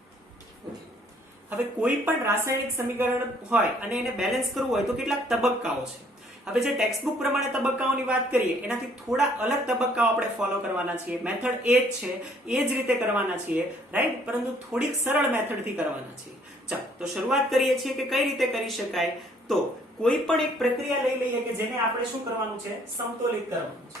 હવે કોઈ પણ રાસાયણિક સમીકરણ હોય અને એને બેલેન્સ કરવું હોય તો કેટલાક તબક્કાઓ છે. હવે જે ટેક્સ્ટબુક પ્રમાણે તબક્કાઓની વાત કરીએ એનાથી થોડા અલગ તબક્કાઓ આપણે ફોલો કરવાના છીએ. મેથડ એ જ છે, એ જ રીતે કરવાના છીએ, રાઈટ? પરંતુ થોડીક સરળ મેથડથી કરવાના છીએ. ચાલો, તો શરૂઆત કરીએ છીએ કે કઈ રીતે કરી શકાય. તો કોઈ પણ એક પ્રક્રિયા લઈ લઈએ કે જેને આપણે શું કરવાનું છે? સમતોલિત કરવાનું છે,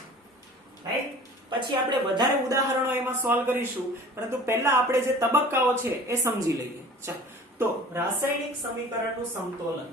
રાઈટ? પછી આપણે વધારે ઉદાહરણો એમાં સોલ્વ કરીશું, પરંતુ પહેલા આપણે જે તબક્કાઓ છે એ સમજી લઈએ. ચાલો, તો રાસાયણિક સમીકરણનું સમતોલન.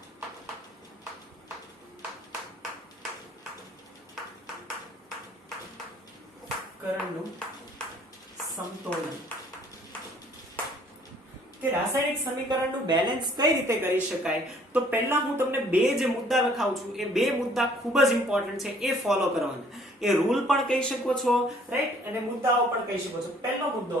કે રાસાયણિક સમીકરણનું બેલેન્સ કઈ રીતે કરી શકાય. તો પહેલા હું તમને બે જે મુદ્દા લખાવું છું એ બે મુદ્દા ખૂબ જ ઇમ્પોર્ટન્ટ છે, એ ફોલો કરવાના. એ રૂલ પણ કહી શકો છો, રાઈટ? અને મુદ્દાઓ પણ કહી શકો છો. પહેલો મુદ્દો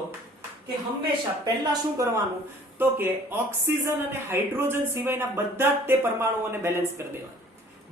કે હંમેશા પહેલા શું કરવાનું? તો કે ઓક્સિજન અને હાઇડ્રોજન સિવાયના બધા જ તે પરમાણુઓને બેલેન્સ કરી દેવાના.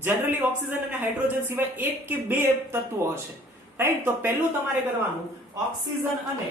જનરલી ઓક્સિજન અને હાઇડ્રોજન સિવાય એક કે બે તત્વો હશે, રાઈટ? તો પહેલું તમારે કરવાનું ઓક્સિજન અને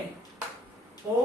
O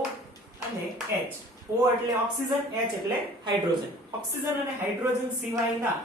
અને H. O એટલે ઓક્સિજન, H એટલે હાઇડ્રોજન. ઓક્સિજન અને હાઇડ્રોજન સિવાયના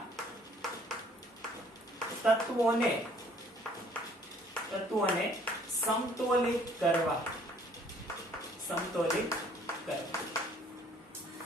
તત્વોને સમતોલિત કરવા.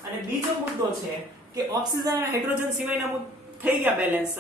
અને બીજો મુદ્દો છે કે ઓક્સિજન અને હાઇડ્રોજન સિવાયના થઈ ગયા બેલેન્સ,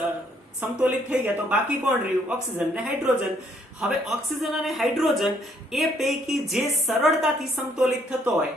સમતોલિત થઈ ગયા તો બાકી કોણ રહ્યું? ઓક્સિજન અને હાઇડ્રોજન. હવે ઓક્સિજન અને હાઇડ્રોજન એ પૈકી જે સરળતાથી સમતોલિત થતો હોય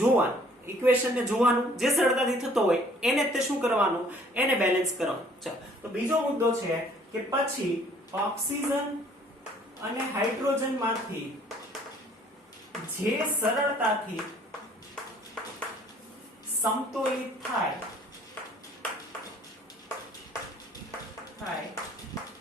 જોવાનું, ઇક્વેશન ને જોવાનું, જે સરળતાથી થતો હોય એને તે શું કરવાનું? એને બેલેન્સ કરવાનું. ચાલો તો બીજો મુદ્દો છે કે પછી ઓક્સિજન અને હાઇડ્રોજન માંથી જે સરળતાથી સમતોલિત થાય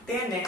તેને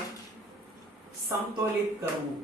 સમતોલિત કરવું.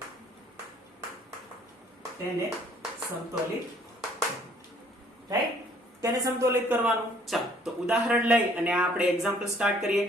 તેને સમતોલિત, રાઈટ? તેને સમતોલિત કરવાનું. ચાલો તો ઉદાહરણ લઈ અને આપણે એક્ઝામ્પલ સ્ટાર્ટ કરીએ.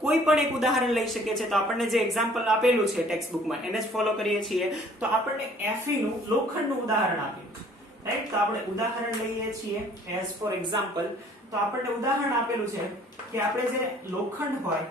કોઈ પણ એક ઉદાહરણ લઈ શકીએ છીએ. તો આપણને જે એક્ઝામ્પલ આપેલું છે ટેક્સ્ટ બુકમાં એને જ ફોલો કરીએ છીએ. તો આપણને Fe નું લોખંડનું ઉદાહરણ આપેલું, રાઈટ? તો આપણે ઉદાહરણ લઈએ છીએ એઝ ફોર એક્ઝામ્પલ. તો આપણને ઉદાહરણ આપેલું છે કે આપણે જે લોખંડ હોય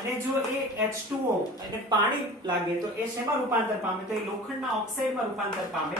અને જો એ H2O એટલે પાણી લાગે તો એ શેમાં રૂપાંતર પામે? તો એ લોખંડના ઓક્સાઇડમાં રૂપાંતર પામે,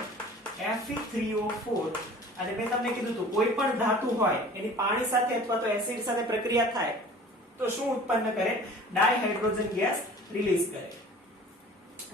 Fe3O4. અને મેં તમને કીધું હતું કોઈ પણ ધાતુ હોય એની પાણી સાથે અથવા તો એસિડ સાથે પ્રક્રિયા થાય તો શું ઉત્પન્ન કરે? ડાયહાઇડ્રોજન ગેસ રિલીઝ કરે,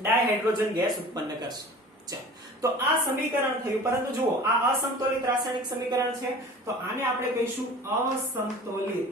ડાયહાઇડ્રોજન ગેસ ઉત્પન્ન કરશે. ચાલો તો આ સમીકરણ થયું. પરંતુ જુઓ આ અસમતોલિત રાસાયણિક સમીકરણ છે તો આને આપણે કહીશું અસમતોલિત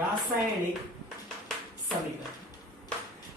રાસાયણિક સમીકરણ.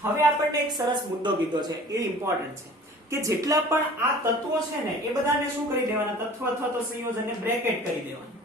હવે આપણને એક સરસ મુદ્દો કીધો છે, એ ઇમ્પોર્ટન્ટ છે કે જેટલા પણ આ તત્વો છે ને એ બધાને શું કરી દેવાના? તત્વ અથવા તો સંયોજનને બ્રેકેટ કરી દેવાનું,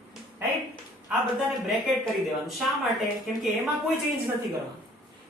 રાઈટ? આ બધાને બ્રેકેટ કરી દેવાનું. શા માટે? કેમ કે એમાં કોઈ ચેન્જ નથી કરવાનું.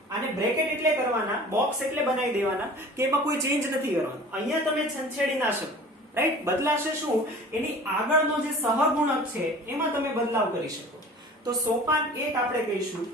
આને બ્રેકેટ એટલે કરવાના, બોક્સ એટલે બનાવી દેવાના કે એમાં કોઈ ચેન્જ નથી કરવાનું. અહીંયા તમે છંછેડી ના શકો, રાઈટ? બદલાશે શું? એની આગળનો જે સહગુણક છે એમાં તમે બદલાવ કરી શકો. તો સોપાન 1 આપણે કહીશું,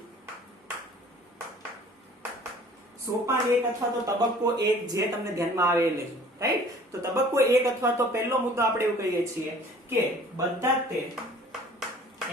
સોપાન 1 અથવા તો તબક્કો 1 જે તમને ધ્યાનમાં આવે એ લેજો, રાઈટ? તો તબક્કો 1 અથવા તો પહેલો મુદ્દો આપણે એવું કહીએ છીએ કે બધા તે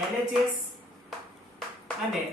LHS અને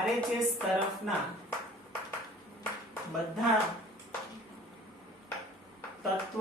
RHS તરફના બધા તત્વ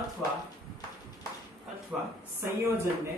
અથવા સંયોજનને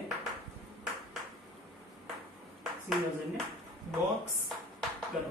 બોક્સ કરો.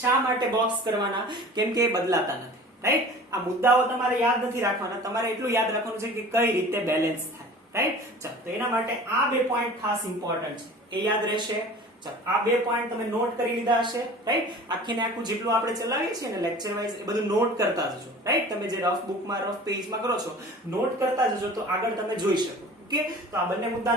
શા માટે બોક્સ કરવાના? કેમ કે એ બદલાતા નથી, રાઈટ? આ મુદ્દાઓ તમારે યાદ નથી રાખવાના, તમારે એટલું યાદ રાખવાનું છે કે કઈ રીતે બેલેન્સ થાય, રાઈટ? ચાલો તો એના માટે આ બે પોઈન્ટ ખાસ ઇમ્પોર્ટન્ટ છે, એ યાદ રહેશે. ચાલો આ બે પોઈન્ટ તમે નોટ કરી લીધા હશે, રાઈટ? આખે ને આખું જેટલું આપણે ચલાવીએ છીએ ને લેક્ચર વાઇઝ એ બધું નોટ કરતા જજો, રાઈટ? તમે જે રફ બુકમાં રફ પેજમાં કરો છો નોટ કરતા જજો તો આગળ તમે જોઈ શકો. ઓકે, તો આ બંને મુદ્દા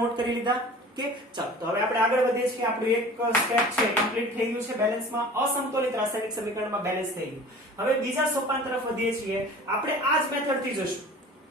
નોટ કરી લીધા. ઓકે, ચાલો તો હવે આપણે આગળ વધીએ છીએ. આપણું એક સ્ટેપ છે કમ્પ્લીટ થઈ ગયું છે બેલેન્સમાં, અસમતોલિત રાસાયણિક સમીકરણમાં બેલેન્સ થઈ ગયું. હવે બીજા સોપાન તરફ વધીએ છીએ. આપણે આ જ મેથડ થી જશું.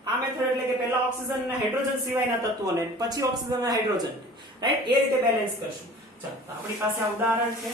આ મેથડ એટલે કે પહેલા ઓક્સિજન અને હાઇડ્રોજન સિવાયના તત્વોને પછી ઓક્સિજન અને હાઇડ્રોજન, રાઈટ? એ રીતે બેલેન્સ કરશું. ચાલો તો આપણી પાસે આ ઉદાહરણ છે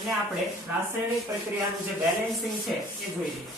અને આપણે રાસાયણિક પ્રક્રિયાનું જે બેલેન્સિંગ છે એ જોઈ લઈએ.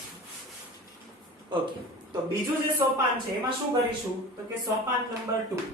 ઓકે, તો બીજું જે સોપાન છે એમાં શું કરીશું? તો કે સોપાન નંબર 2.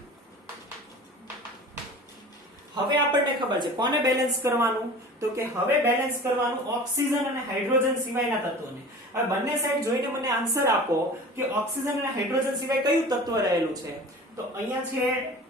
હવે આપણને ખબર છે કોને બેલેન્સ કરવાનું? તો કે હવે બેલેન્સ કરવાનું ઓક્સિજન અને હાઇડ્રોજન સિવાયના તત્વોને. હવે બંને સાઈડ જોઈને મને આન્સર આપો કે ઓક્સિજન અને હાઇડ્રોજન સિવાય કયું તત્વ રહેલું છે? તો અહીંયા છે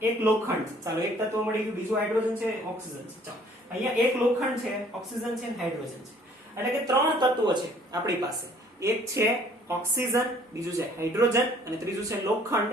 એક લોખંડ. ચાલો એક તત્વ મળી ગયું, બીજું હાઇડ્રોજન છે, ઓક્સિજન છે. ચાલો અહીંયા એક લોખંડ છે, ઓક્સિજન છે અને હાઇડ્રોજન છે. એટલે કે 3 તત્વો છે આપણી પાસે. એક છે ઓક્સિજન, બીજું છે હાઇડ્રોજન અને ત્રીજું છે લોખંડ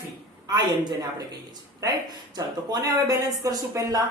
Fe, આયન જેને આપણે કહીએ છીએ, રાઈટ? ચાલો તો કોને હવે બેલેન્સ કરશું? પહેલા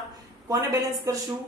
કોને બેલેન્સ કરશું?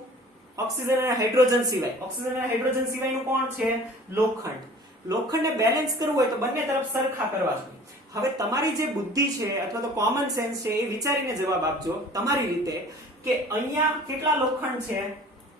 ઓક્સિજન અને હાઇડ્રોજન સિવાય. ઓક્સિજન અને હાઇડ્રોજન સિવાયનું કોણ છે? લોખંડ. લોખંડને બેલેન્સ કરવું હોય તો બંને તરફ સરખા કરવા જોઈએ. હવે તમારી જે બુદ્ધિ છે અથવા તો કોમન સેન્સ છે એ વિચારીને જવાબ આપજો તમારી રીતે કે અહીંયા કેટલા લોખંડ છે?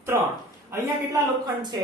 3. અહીંયા કેટલા લોખંડ છે?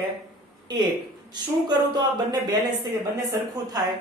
1. શું કરું તો આ બંને બેલેન્સ થઈ જાય, બંને સરખું થાય?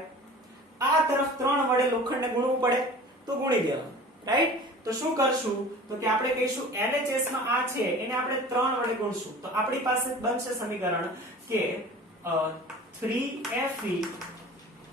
આ તરફ 3 વડે લોખંડને ગુણવું પડે તો ગુણી દેવાનું, રાઈટ? તો શું કરશું? તો કે આપણે કહીશું LHS માં આ છે એને આપણે 3 વડે ગુણશું તો આપણી પાસે બનશે સમીકરણ કે 3Fe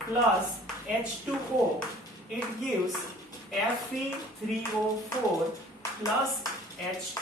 plus H2O it gives Fe3O4 plus H2,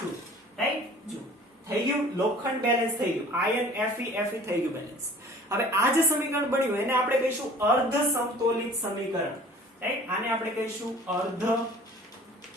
right? જો થઈ ગયું, લોખંડ બેલેન્સ થઈ ગયું, આયન Fe થઈ ગયું બેલેન્સ. હવે આ જે સમીકરણ બન્યું એને આપણે કહીશું અર્ધ સમતોલિત સમીકરણ, રાઈટ? આને આપણે કહીશું અર્ધ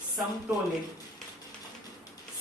સમતોલિત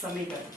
સમીકરણ.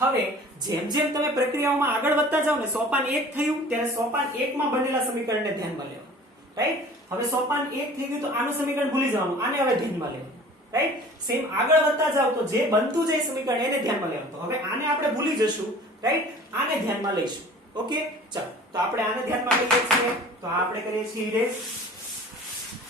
હવે જેમ જેમ તમે પ્રક્રિયાઓમાં આગળ વધતા જાવ ને, સોપાન 1 થયું ત્યારે સોપાન 1 માં બનેલા સમીકરણને ધ્યાનમાં લેવાનું, રાઈટ. હવે સોપાન 1 થઈ ગયું તો આનું સમીકરણ ભૂલી જવાનું, આને હવે ધ્યાનમાં લેવાનું, રાઈટ. સેમ આગળ વધતા જાવ તો જે બનતું જાય સમીકરણ એને ધ્યાનમાં લેવાનું. તો હવે આને આપણે ભૂલી જશું, રાઈટ, આને ધ્યાનમાં લઈશું. ઓકે, ચાલો તો આપણે આને ધ્યાનમાં લઈએ છીએ, તો આ આપણે કરીએ છીએ ઇરેઝ.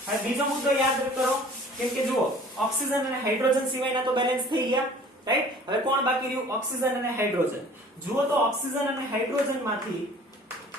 હવે બીજો મુદ્દો યાદ કરો, કેમ કે જુઓ ઓક્સિજન અને હાઇડ્રોજન સિવાયના તો બેલેન્સ થઈ ગયા, રાઈટ. હવે કોણ બાકી રહ્યું? ઓક્સિજન અને હાઇડ્રોજન. જુઓ તો ઓક્સિજન અને હાઇડ્રોજન માંથી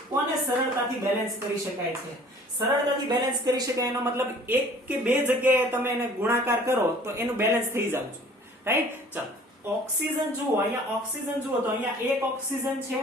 કોને સરળતાથી બેલેન્સ કરી શકાય છે? સરળતાથી બેલેન્સ કરી શકાય એનો મતલબ એક કે બે જગ્યાએ તમે એને ગુણાકાર કરો તો એનું બેલેન્સ થઈ જવું જોઈએ, રાઈટ. ચાલો ઓક્સિજન જુઓ, અહીંયા ઓક્સિજન જુઓ તો અહીંયા એક ઓક્સિજન છે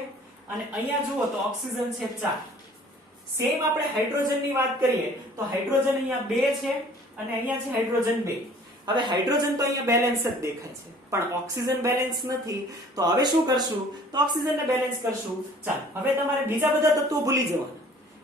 અને અહીંયા જુઓ તો ઓક્સિજન છે 4. સેમ આપણે હાઇડ્રોજન ની વાત કરીએ તો હાઇડ્રોજન અહીંયા 2 છે અને અહીંયા છે હાઇડ્રોજન 2. હવે હાઇડ્રોજન તો અહીંયા બેલેન્સ જ દેખાય છે પણ ઓક્સિજન બેલેન્સ નથી. તો હવે શું કરશું? તો ઓક્સિજનને બેલેન્સ કરશું. ચાલો હવે તમારે બીજા બધા તત્વો ભૂલી જવાના.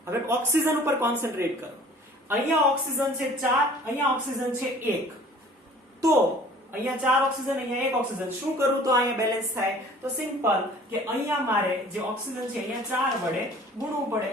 હવે ઓક્સિજન ઉપર કોન્સન્ટ્રેટ કરો. અહીંયા ઓક્સિજન છે 4, અહીંયા ઓક્સિજન છે 1. તો અહીંયા 4 ઓક્સિજન, અહીંયા 1 ઓક્સિજન. શું કરું તો અહીંયા બેલેન્સ થાય? તો સિમ્પલ કે અહીંયા મારે જે ઓક્સિજન છે અહીંયા 4 વડે ગુણવું પડે,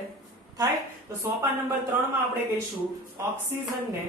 થાય. તો સોપાન નંબર 3 માં આપણે કહીશું ઓક્સિજનને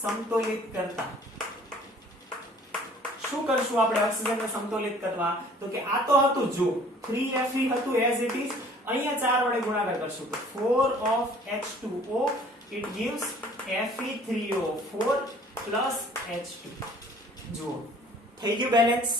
સમતોલિત કરતા. શું કરશું આપણે ઓક્સિજનને સમતોલિત કરવા? તો કે આ તો હતું જો 3Fe હતું એઝ ઇટ ઇઝ, અહીંયા 4 વડે ગુણાકાર કરશું તો 4 of H2O it gives Fe3O4 plus H2. જુઓ થઈ ગયું બેલેન્સ,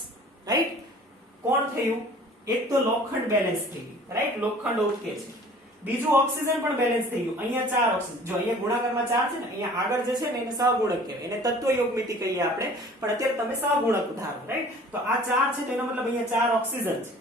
રાઈટ. કોણ થયું? એક તો લોખંડ બેલેન્સ થઈ ગયું, રાઈટ, લોખંડ ઓકે છે. બીજું ઓક્સિજન પણ બેલેન્સ થઈ ગયું. અહીંયા 4 ઓક્સિજન, જો અહીંયા ગુણાકારમાં 4 છે ને, અહીંયા આગળ જે છે ને એને સહગુણક કહેવાય, એને તત્વ યોગમિતિ કહીએ આપણે, પણ અત્યારે તમે સહગુણક ધારો, રાઈટ. તો આ 4 છે તો એનો મતલબ અહીંયા 4 ઓક્સિજન છે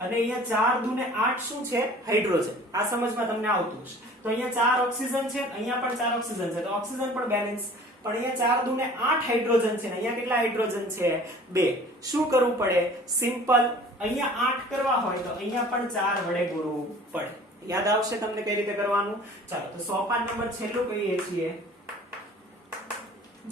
અને અહીંયા 4 દુ ને 8 શું છે? હાઇડ્રોજન. આ સમજમાં તમને આવતું હશે. તો અહીંયા 4 ઓક્સિજન છે, અહીંયા પણ 4 ઓક્સિજન છે, તો ઓક્સિજન પણ બેલેન્સ. પણ અહીંયા 4 દુ ને 8 હાઇડ્રોજન છે ને અહીંયા કેટલા હાઇડ્રોજન છે? 2. શું કરવું પડે? સિમ્પલ, અહીંયા 8 કરવા હોય તો અહીંયા પણ 4 વડે ગુણવું પડે. યાદ આવશે તમને કઈ રીતે કરવાનું? ચાલો તો સોપાન નંબર છેલ્લું કહીએ છીએ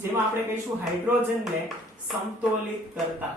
જેમાં આપણે કહીશું હાઇડ્રોજનને સમતોલિત કરતા.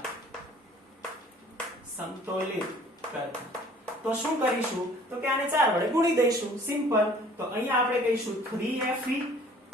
સમતોલિત કરતા તો શું કરીશું? તો કે આને 4 વડે ગુણી દઈશું. સિમ્પલ. તો અહીંયા આપણે કહીશું 3Fe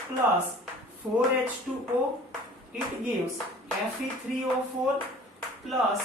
plus 4H2O it gives Fe3O4 plus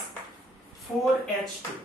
4H2.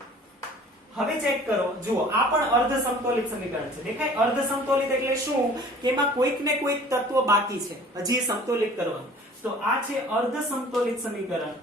હવે ચેક કરો, જુઓ આ પણ અર્ધ સમતોલિત સમીકરણ છે. દેખાય? અર્ધ સમતોલિત એટલે શું? કે એમાં કોઈક ને કોઈક તત્વ બાકી છે હજી સમતોલિત કરવાનું. તો આ છે અર્ધ સમતોલિત સમીકરણ.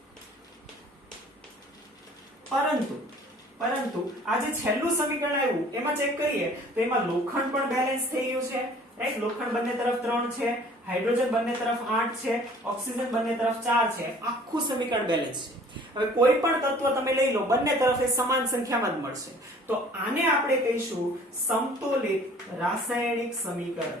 પરંતુ આ જે છેલ્લું સમીકરણ આવ્યું એમાં ચેક કરીએ તો એમાં લોખંડ પણ બેલેન્સ થઈ ગયું છે, રાઈટ. લોખંડ બંને તરફ 3 છે, હાઇડ્રોજન બંને તરફ 8 છે, ઓક્સિજન બંને તરફ 4 છે. આખું સમીકરણ બેલેન્સ છે. હવે કોઈ પણ તત્વ તમે લઈ લો, બંને તરફ એ સમાન સંખ્યામાં જ મળશે. તો આને આપણે કહીશું સમતોલિત રાસાયણિક સમીકરણ.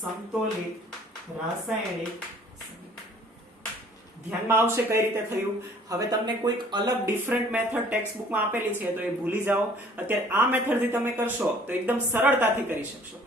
સમતોલિત રાસાયણિક સમીકરણ. ધ્યાનમાં આવશે કઈ રીતે થયું? હવે તમને કોઈક અલગ ડિફરન્ટ મેથડ ટેક્સ્ટ બુકમાં આપેલી છે તો એ ભૂલી જાઓ. અત્યારે આ મેથડથી તમે કરશો તો એકદમ સરળતાથી કરી શકશો.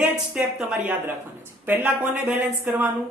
2 જ સ્ટેપ તમારે યાદ રાખવાના છે. પહેલા કોને બેલેન્સ કરવાનું?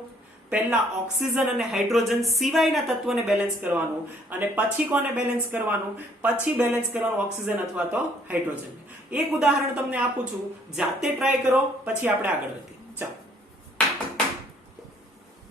પહેલા ઓક્સિજન અને હાઇડ્રોજન સિવાયના તત્વોને બેલેન્સ કરવાનું અને પછી કોને બેલેન્સ કરવાનું? પછી બેલેન્સ કરવાનું ઓક્સિજન અથવા તો હાઇડ્રોજન. એક ઉદાહરણ તમને આપું છું, જાતે ટ્રાય કરો પછી આપણે આગળ વધીએ. ચાલો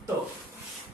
તો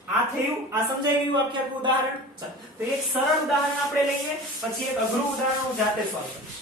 આ થયું, આ સમજાઈ ગયું આખું ઉદાહરણ. ચાલો તો એક સરળ ઉદાહરણ આપણે લઈએ પછી એક અઘરું ઉદાહરણ હું જાતે સોલ્વ કરીશ.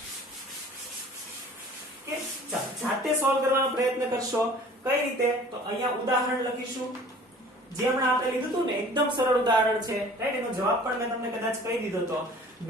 કે ચાલો જાતે સોલ્વ કરવાનો પ્રયત્ન કરશો. કઈ રીતે? તો અહીંયા ઉદાહરણ લખીશું જે હમણાં આપણે લીધું હતું ને, એકદમ સરળ ઉદાહરણ છે, રાઈટ. એનો જવાબ પણ મેં તમને કદાચ કહી દીધો હતો.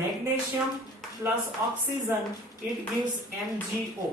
Magnesium plus oxygen it gives MgO.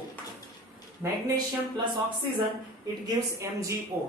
Magnesium plus oxygen it gives MgO.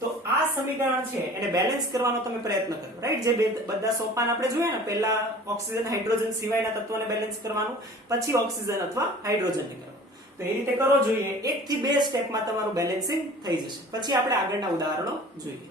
તો આ સમીકરણ છે એને બેલેન્સ કરવાનો તમે પ્રયત્ન કરો, રાઈટ. જે બધા સોપાન આપણે જોયા ને, પહેલા ઓક્સિજન હાઇડ્રોજન સિવાયના તત્વોને બેલેન્સ કરવાનું, પછી ઓક્સિજન અથવા હાઇડ્રોજનને કરવાનું. તો એ રીતે કરો જોઈએ. 1 થી 2 સ્ટેપમાં તમારું બેલેન્સિંગ થઈ જશે. પછી આપણે આગળના ઉદાહરણો જોઈએ.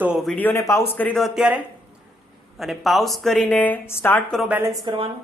તો વિડીયોને પાઉઝ કરી દો અત્યારે અને પાઉઝ કરીને સ્ટાર્ટ કરો બેલેન્સ કરવાનું.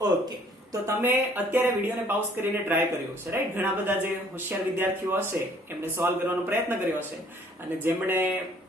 ઓકે, તો તમે અત્યારે વિડીયોને પાઉઝ કરીને ટ્રાય કર્યો હશે, રાઈટ? ઘણા બધા જે હોશિયાર વિદ્યાર્થીઓ હશે એમણે સોલ્વ કરવાનો પ્રયત્ન કર્યો હશે, અને જેમણે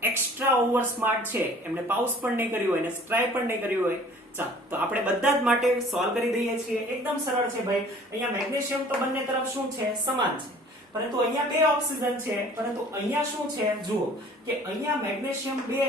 એક્સ્ટ્રા ઓવર સ્માર્ટ છે એમણે પાઉઝ પણ નહીં કર્યું હોય અને ટ્રાય પણ નહીં કર્યું હોય, ચાલ તો આપણે બધા જ માટે સોલ્વ કરી દઈએ છીએ. એકદમ સરળ છે ભાઈ. અહીંયા મેગ્નેશિયમ તો બંને તરફ શું છે? સમાન છે. પરંતુ અહીંયા 2 ઓક્સિજન છે, પરંતુ અહીંયા શું છે? જુઓ કે અહીંયા મેગ્નેશિયમ 2,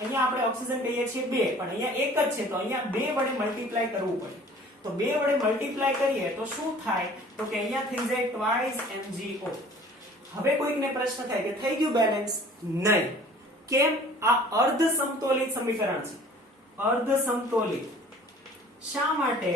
અહીંયા આપણે ઓક્સિજન કહીએ છીએ 2, પણ અહીંયા એક જ છે, તો અહીંયા 2 વડે મલ્ટીપ્લાય કરવું પડે. તો 2 વડે મલ્ટીપ્લાય કરીએ તો શું થાય? તો કે અહીંયા થઈ જાય ટ્વાઇસ MgO. હવે કોઈકને પ્રશ્ન થાય કે થઈ ગયું બેલેન્સ? નહીં. કેમ? આ અર્ધ સમતોલિત સમીકરણ છે. અર્ધ સમતોલિત. શા માટે?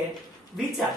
વિચાર.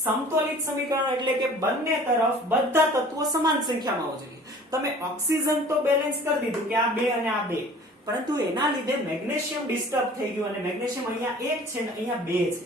સમતોલિત સમીકરણ એટલે કે બંને તરફ બધા તત્વો સમાન સંખ્યામાં હોવા જોઈએ. તમે ઓક્સિજન તો બેલેન્સ કરી દીધું કે આ 2 અને આ 2, પરંતુ એના લીધે મેગ્નેશિયમ ડિસ્ટર્બ થઈ ગયું, અને મેગ્નેશિયમ અહીંયા 1 છે અને અહીંયા 2 છે.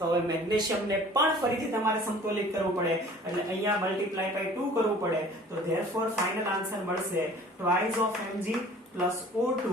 તો હવે મેગ્નેશિયમને પણ ફરીથી તમારે સમતોલિત કરવું પડે, એટલે અહીંયા મલ્ટીપ્લાય બાય 2 કરવું પડે. તો ધેરફોર ફાઇનલ આન્સર મળશે twice of Mg plus O2,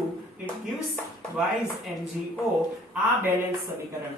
it gives twice MgO. આ બેલેન્સ સમીકરણ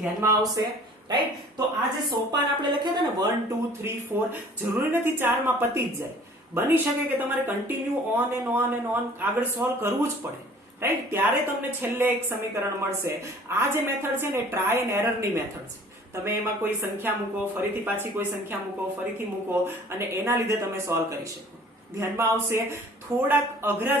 ધ્યાનમાં આવશે, રાઈટ? તો આ જે સોપાન આપણે લખ્યા હતા ને 1 2 3 4, જરૂરી નથી 4 માં પતી જ જાય. બની શકે કે તમારે continue on and on and on આગળ સોલ્વ કરવું જ પડે, રાઈટ? ત્યારે તમને છેલ્લે એક સમીકરણ મળશે. આ જે મેથડ છે ને ટ્રાય એન્ડ એરર ની મેથડ છે. તમે એમાં કોઈ સંખ્યા મૂકો, ફરીથી પાછી કોઈ સંખ્યા મૂકો, ફરીથી મૂકો, અને એના લીધે તમે સોલ્વ કરી શકો. ધ્યાનમાં આવશે. થોડાક અઘરા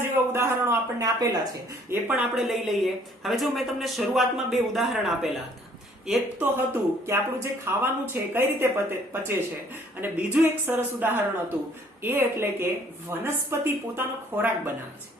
જેવા ઉદાહરણો આપણને આપેલા છે, એ પણ આપણે લઈ લઈએ. હવે જો મેં તમને શરૂઆતમાં 2 ઉદાહરણ આપેલા હતા. એક તો હતું કે આપણું જે ખાવાનું છે કઈ રીતે પચે છે, અને બીજું એક સરસ ઉદાહરણ હતું, એ એટલે કે વનસ્પતિ પોતાનો ખોરાક બનાવે છે.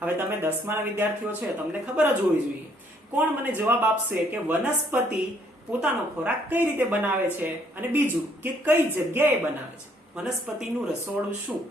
હવે તમે 10માના વિદ્યાર્થીઓ છે, તમને ખબર જ હોવી જોઈએ. કોણ મને જવાબ આપશે કે વનસ્પતિ પોતાનો ખોરાક કઈ રીતે બનાવે છે, અને બીજું કે કઈ જગ્યાએ બનાવે છે? વનસ્પતિનું રસોડું શું?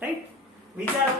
રાઈટ? વિચારો.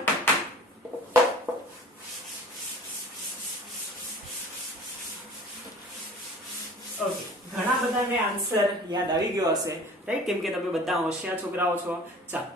ઓકે, ઘણા બધાને આન્સર યાદ આવી ગયો હશે, રાઈટ? કેમ કે તમે બધા હોશિયાર છોકરાઓ છો. ચાલો,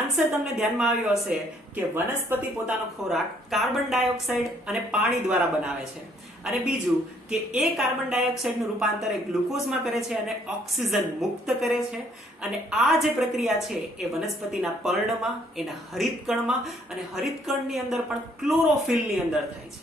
આન્સર તમને ધ્યાનમાં આવ્યો હશે કે વનસ્પતિ પોતાનો ખોરાક કાર્બન ડાયોક્સાઇડ અને પાણી દ્વારા બનાવે છે, અને બીજું કે એ કાર્બન ડાયોક્સાઇડનું રૂપાંતર એ ગ્લુકોઝમાં કરે છે અને ઓક્સિજન મુક્ત કરે છે. અને આ જે પ્રક્રિયા છે એ વનસ્પતિના પર્ણમાં, એના હરિતકણમાં, અને હરિતકણની અંદર પણ ક્લોરોફિલની અંદર થાય છે,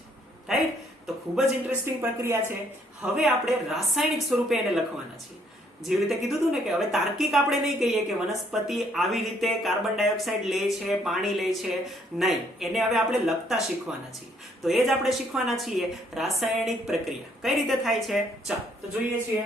રાઈટ? તો ખૂબ જ ઇન્ટરેસ્ટિંગ પ્રક્રિયા છે. હવે આપણે રાસાયણિક સ્વરૂપે એને લખવાના છીએ. જેવી રીતે કીધું હતું ને કે હવે તાર્કિક આપણે નહીં કહીએ કે વનસ્પતિ આવી રીતે કાર્બન ડાયોક્સાઇડ લે છે, પાણી લે છે, નહીં. એને હવે આપણે લખતા શીખવાના છીએ. તો એ જ આપણે શીખવાના છીએ રાસાયણિક પ્રક્રિયા કઈ રીતે થાય છે. ચાલો તો જોઈએ છીએ.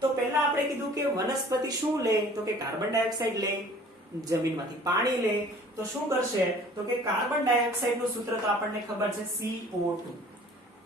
તો પહેલા આપણે કીધું કે વનસ્પતિ શું લે? તો કે કાર્બન ડાયોક્સાઇડ લે, જમીનમાંથી પાણી લે. તો શું કરશે? તો કે કાર્બન ડાયોક્સાઇડનું સૂત્ર તો આપણને ખબર છે, CO2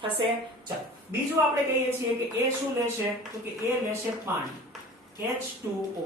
થશે. ચાલો, બીજું આપણે કહીએ છીએ કે એ શું લેશે? તો કે એ લેશે પાણી, H2O.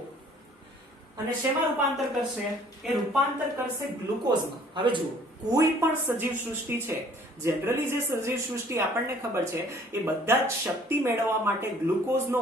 અને શેમાં રૂપાંતર કરશે? એ રૂપાંતર કરશે ગ્લુકોઝમાં. હવે જુઓ, કોઈ પણ સજીવ સૃષ્ટિ છે, જનરલી જે સજીવ સૃષ્ટિ આપણને ખબર છે એ બધા જ શક્તિ મેળવવા માટે ગ્લુકોઝનો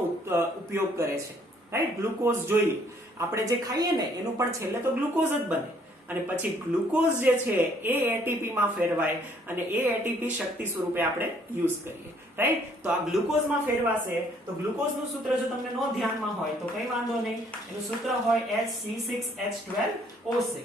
ઉપયોગ કરે છે, રાઈટ? ગ્લુકોઝ જોઈએ આપણે જે ખાઈએ ને એનું પણ છેલ્લે તો ગ્લુકોઝ જ બને, અને પછી ગ્લુકોઝ જે છે એ એટીપી માં ફેરવાય, અને એ એટીપી શક્તિ સ્વરૂપે આપણે યુઝ કરીએ, રાઈટ? તો આ ગ્લુકોઝમાં ફેરવાશે. તો ગ્લુકોઝનું સૂત્ર જો તમને નો ધ્યાનમાં હોય તો કઈ વાંધો નહીં, એનું સૂત્ર હોય HC6H12O6.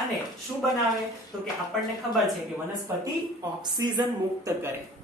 અને શું બનાવે? તો કે આપણને ખબર છે કે વનસ્પતિ ઓક્સિજન મુક્ત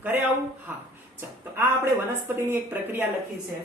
કરે આવું. હા, ચાલો, તો આ આપણે વનસ્પતિની એક પ્રક્રિયા લખી છે.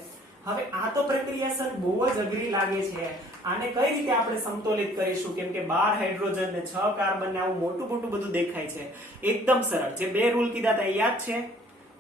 હવે આ તો પ્રક્રિયા સર બહુ જ અઘરી લાગે છે. આને કઈ રીતે આપણે સમતોલિત કરીશું? કેમ કે 12 હાઇડ્રોજન ને 6 કાર્બન ને આવું મોટું મોટું બધું દેખાય છે. એકદમ સરળ. જે 2 રૂલ કીધા હતા યાદ છે?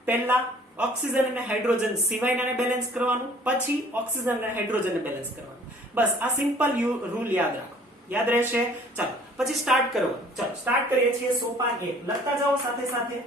પહેલા ઓક્સિજન અને હાઇડ્રોજન સિવાયનાને બેલેન્સ કરવાનું, પછી ઓક્સિજન અને હાઇડ્રોજનને બેલેન્સ કરવાનું. બસ આ સિમ્પલ રૂલ યાદ રાખો. યાદ રહેશે? ચાલો પછી સ્ટાર્ટ કરવાનું. ચાલો સ્ટાર્ટ કરીએ છીએ. સોપાન 1 લખતા જાઓ સાથે સાથે.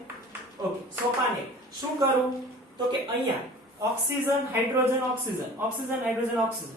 ઓકે, સોપાન 1 શું કરું? તો કે અહીંયા oxygen hydrogen oxygen, oxygen hydrogen oxygen.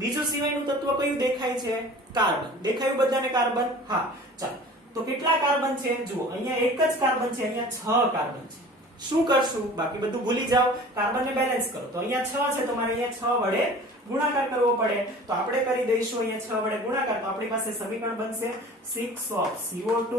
બીજું સિવાયનું તત્વ કયું દેખાય છે? કાર્બન. દેખાયું બધાને કાર્બન? હા, ચાલો. તો કેટલા કાર્બન છે? જુઓ, અહીંયા એક જ કાર્બન છે, અહીંયા 6 કાર્બન છે. શું કરશું? બાકી બધું ભૂલી જાઓ, કાર્બનને બેલેન્સ કરો. તો અહીંયા 6 છે, તો મારે અહીંયા 6 વડે ગુણાકાર કરવો પડે. તો આપણે કરી દઈશું અહીંયા 6 વડે ગુણાકાર. તો આપણી પાસે સમીકરણ બનશે 6 of CO2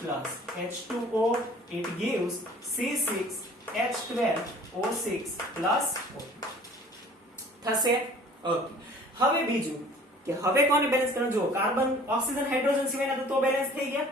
plus H2O, it gives C6H12 O6 plus થશે. ઓકે, હવે બીજું કે હવે કોને બેલેન્સ કરવાનું? જો કાર્બન ઓક્સિજન હાઇડ્રોજન સિવાયના તત્વો બેલેન્સ થઈ ગયા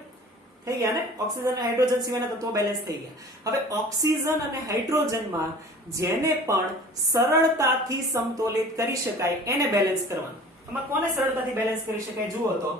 ને, ઓક્સિજન અને હાઇડ્રોજન સિવાયના તત્વો બેલેન્સ થઈ ગયા. હવે ઓક્સિજન અને હાઇડ્રોજનમાં જેને પણ સરળતાથી સમતોલિત કરી શકાય એને બેલેન્સ કરવાનું. આમાં કોને સરળતાથી બેલેન્સ કરી શકાય? જુઓ તો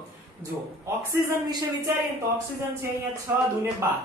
જો ઓક્સિજન વિશે વિચારીએ તો ઓક્સિજન છે અહીંયા 6 દુને 12,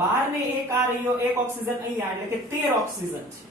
12 ને 1 આ રહ્યો, એક ઓક્સિજન અહીંયા એટલે કે 13 ઓક્સિજન છે.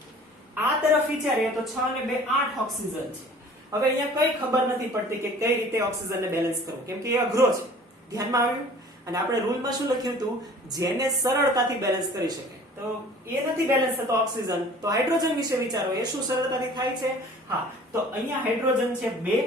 આ તરફ વિચારીએ તો 6 ને 2 8 ઓક્સિજન છે. હવે અહીંયા કઈ ખબર નથી પડતી કે કઈ રીતે ઓક્સિજનને બેલેન્સ કરવું, કેમ કે એ અઘરો છે. ધ્યાનમાં આવ્યું? અને આપણે રૂલમાં શું લખ્યું હતું? જેને સરળતાથી બેલેન્સ કરી શકાય. તો એ નથી બેલેન્સ થતો ઓક્સિજન, તો હાઇડ્રોજન વિશે વિચારો, એ શું સરળતાથી થાય છે? હા, તો અહીંયા હાઇડ્રોજન છે 2,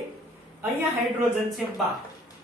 અહીંયા હાઇડ્રોજન છે 12,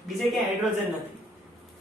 બીજે ક્યાંય હાઇડ્રોજન નથી.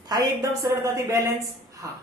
થાય એકદમ સરળતાથી બેલેન્સ? હા.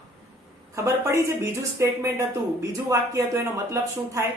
ખબર પડી છે? બીજું સ્ટેટમેન્ટ હતું, બીજું વાક્ય હતું, એનો મતલબ શું થાય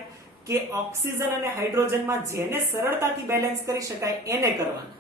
કે ઓક્સિજન અને હાઇડ્રોજનમાં જેને સરળતાથી બેલેન્સ કરી શકાય એને કરવાના.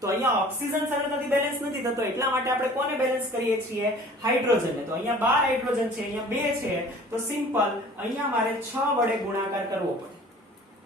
તો અહીંયા ઓક્સિજન સરળતાથી બેલેન્સ નથી થતો, એટલા માટે આપણે કોને બેલેન્સ કરીએ છીએ? હાઇડ્રોજનને. તો અહીંયા 12 હાઇડ્રોજન છે, અહીંયા 2 છે, તો સિમ્પલ અહીંયા મારે 6 વડે ગુણાકાર કરવો પડે.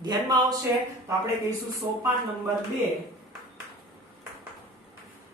ધ્યાનમાં આવશે? તો આપણે કહીશું સોપાન નંબર 2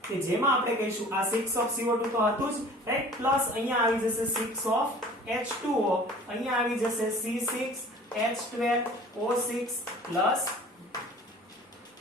કે જેમાં આપણે કહીશું આ 6 ઓફ CO2 તો હતું જ, રાઈટ? પ્લસ અહીંયા આવી જશે 6 ઓફ H2O, અહીંયા આવી જશે C6H12O6 પ્લસ.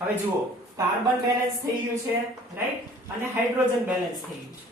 હવે જુઓ, કાર્બન બેલેન્સ થઈ ગયું છે, રાઈટ? અને હાઇડ્રોજન બેલેન્સ થઈ ગયું છે.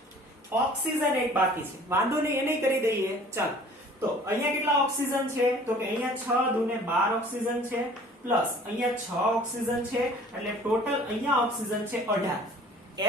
ઓક્સિજન એક બાકી છે, વાંધો નહીં, એને કરી દઈએ. ચાલો, તો અહીંયા કેટલા ઓક્સિજન છે? તો કે અહીંયા 6 દુને 12 ઓક્સિજન છે, પ્લસ અહીંયા 6 ઓક્સિજન છે, એટલે ટોટલ અહીંયા ઓક્સિજન છે 18.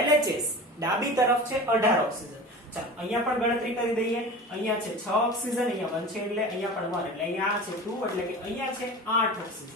LHS ડાબી તરફ છે 18 ઓક્સિજન. ચાલો, અહીંયા પણ ગણતરી કરી દઈએ. અહીંયા છે 6 ઓક્સિજન, અહીંયા 1 છે એટલે અહીંયા પણ 1, એટલે અહીંયા છે 2, એટલે કે અહીંયા છે 8 ઓક્સિજન.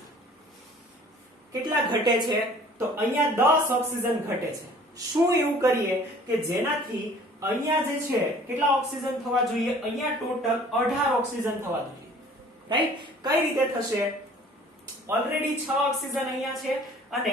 કેટલા ઘટે છે? તો અહીંયા 10 ઓક્સિજન ઘટે છે. શું એવું કરીએ કે જેનાથી અહીંયા જે છે કેટલા ઓક્સિજન થવા જોઈએ? અહીંયા ટોટલ 18 ઓક્સિજન થવા જોઈએ, રાઈટ? કઈ રીતે થશે? ઓલરેડી 6 ઓક્સિજન અહીંયા છે અને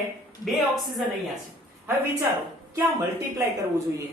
2 ઓક્સિજન અહીંયા છે. હવે વિચારો, ક્યાં મલ્ટીપ્લાય કરવું જોઈએ?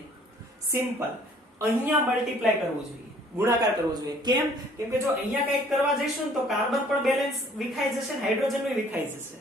સિમ્પલ, અહીંયા મલ્ટીપ્લાય કરવું જોઈએ, ગુણાકાર કરવો જોઈએ. કેમ? કેમ કે જો અહીંયા કંઈક કરવા જઈશું ને તો કાર્બન પણ બેલેન્સ વિખાઈ જશે ને હાઇડ્રોજન પણ વિખાઈ જશે.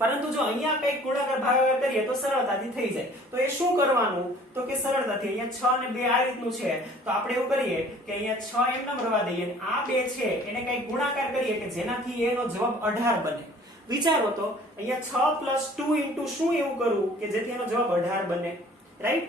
પરંતુ જો અહીંયા કંઈક ગુણાકાર ભાગાકાર કરીએ તો સરળતાથી થઈ જાય. તો એ શું કરવાનું? તો કે સરળતાથી અહીંયા 6 અને 2 આ રીતનું છે, તો આપણે એવું કરીએ કે અહીંયા 6 એમ નામ રવા દઈએ, આ 2 છે એને કંઈક ગુણાકાર કરીએ કે જેનાથી એનો જવાબ 18 બને. વિચારો તો અહીંયા 6 + 2 ઇન્ટુ શું એવું કરવું કે જેથી એનો જવાબ 18 બને, રાઈટ?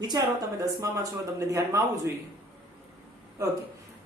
વિચારો, તમે 10મામાં છો, તમને ધ્યાનમાં આવવું જોઈએ. ઓકે,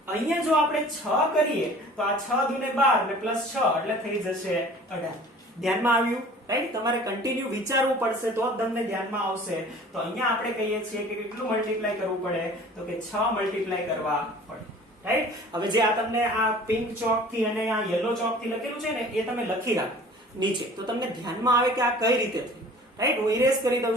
અહીંયા જો આપણે 6 કરીએ તો આ 6 દુને 12 ને પ્લસ 6 એટલે થઈ જશે 18. ધ્યાનમાં આવ્યું? રાઈટ? તમારે કન્ટિન્યુ વિચારવું પડશે તો જ તમને ધ્યાનમાં આવશે. તો અહીંયા આપણે કહીએ છીએ કે કેટલું મલ્ટીપ્લાય કરવું પડે? તો કે 6 મલ્ટીપ્લાય કરવા પડે, રાઈટ? હવે જે આ તમને આ પિંક ચોક થી અને આ યલો ચોક થી લખેલું છે ને, એ તમે લખી રાખો નીચે, તો તમને ધ્યાનમાં આવે કે આ કઈ રીતે થયું, રાઈટ? હું ઇરેઝ કરી દઉં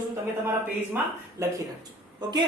છું, તમે તમારા પેજમાં લખી રાખજો. ઓકે,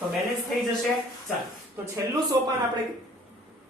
તો બેલેન્સ થઈ જશે. ચાલો, તો છેલ્લું સોપાન આપણે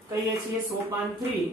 કહીએ છીએ સોપાન 3.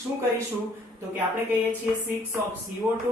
શું કરીશું? તો કે આપણે કહીએ છીએ 6 of CO2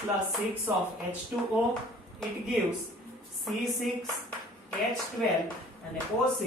plus 6 of H2O, it gives C6H12 અને O6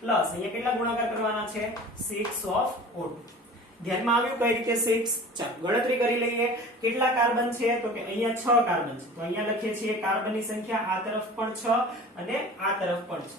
પ્લસ અહીંયા કેટલા ગુણાકાર કરવાના છે? 6 of O2. ધ્યાનમાં આવ્યું કઈ રીતે 6? ચાલો ગણતરી કરી લઈએ. કેટલા કાર્બન છે? તો કે અહીંયા 6 કાર્બન છે, તો અહીંયા લખીએ છીએ કાર્બનની સંખ્યા, આ તરફ પણ 6 અને આ તરફ પણ 6.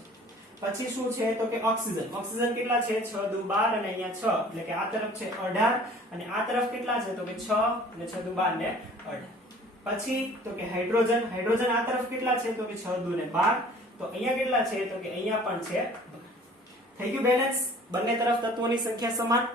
પછી શું છે? તો કે ઓક્સિજન. ઓક્સિજન કેટલા છે? 6 દુ 12 અને અહીંયા 6, એટલે કે આ તરફ છે 18 અને આ તરફ કેટલા છે? તો કે 6 અને 6 દુ 12 ને 18. પછી તો કે હાઇડ્રોજન. હાઇડ્રોજન આ તરફ કેટલા છે? તો કે 6 દુ ને 12, તો અહીંયા કેટલા છે? તો કે અહીંયા પણ છે 12. થઈ ગયું બેલેન્સ? બંને તરફ તત્વોની સંખ્યા સમાન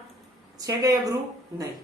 છે કે અઘરું? નહીં.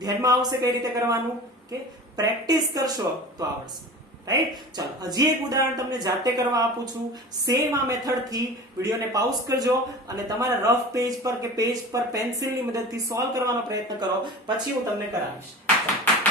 ધ્યાનમાં આવશે કઈ રીતે કરવાનું? કે પ્રેક્ટિસ કરશો તો આવડશે, રાઈટ? ચાલો, હજી એક ઉદાહરણ તમને જાતે કરવા આપું છું. સેમ આ મેથડ થી વિડિયોને પાઉઝ કરજો અને તમારા રફ પેજ પર કે પેજ પર પેન્સિલની મદદથી સોલ્વ કરવાનો પ્રયત્ન કરો, પછી હું તમને કરાવીશ.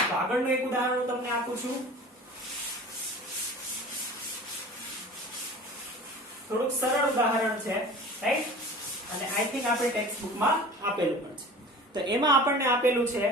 તો આગળનું એક ઉદાહરણ હું તમને આપું છું. થોડુંક સરળ ઉદાહરણ છે, રાઈટ? અને આઈ થિંક આપણે ટેક્સ્ટ બુકમાં આપેલું પણ છે. તો એમાં આપણને આપેલું છે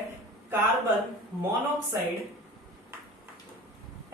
કાર્બન મોનોક્સાઇડ,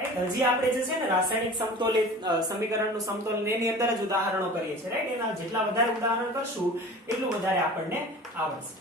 રાઈટ હજી આપણે જે છે ને રાસાયણિક સમતોલિત સમીકરણનું સમતોલન એની અંદર જ ઉદાહરણો કરીએ છીએ રાઈટ એના જેટલા વધારે ઉદાહરણ કરશું એટલું વધારે આપણને આવડશે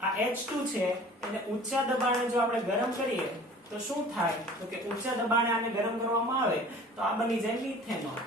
આ H2 છે એને ઊંચા દબાણે જો આપણે ગરમ કરીએ તો શું થાય તો કે ઊંચા દબાણે આને ગરમ કરવામાં આવે તો આ બની જાય મિથેનોલ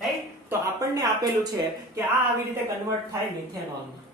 રાઈટ તો આપણને આપેલું છે કે આ આવી રીતે કન્વર્ટ થાય મિથેનોલમાં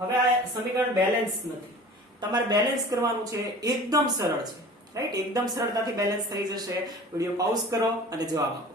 હવે આ સમીકરણ બેલેન્સ નથી તમારે બેલેન્સ કરવાનું છે એકદમ સરળ છે રાઈટ એકદમ સરળતાથી બેલેન્સ થઈ જશે વિડિયો પોઝ કરો અને જવાબ આપો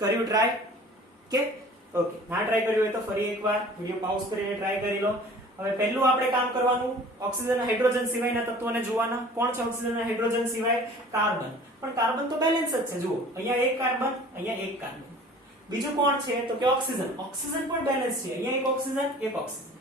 કર્યું ટ્રાય કે ઓકે ના ટ્રાય કર્યું હોય તો ફરી એકવાર વિડિયો પોઝ કરીને ટ્રાય કરી લો હવે પહેલું આપણે કામ કરવાનું ઓક્સિજન અને હાઇડ્રોજન સિવાયના તત્વોને જોવાના કોણ છે ઓક્સિજન અને હાઇડ્રોજન સિવાય કાર્બન પણ કાર્બન તો બેલેન્સ જ છે જુઓ અહીંયા એક કાર્બન અહીંયા એક કાર્બન બીજું કોણ છે તો કે ઓક્સિજન ઓક્સિજન પણ બેલેન્સ છે અહીંયા એક ઓક્સિજન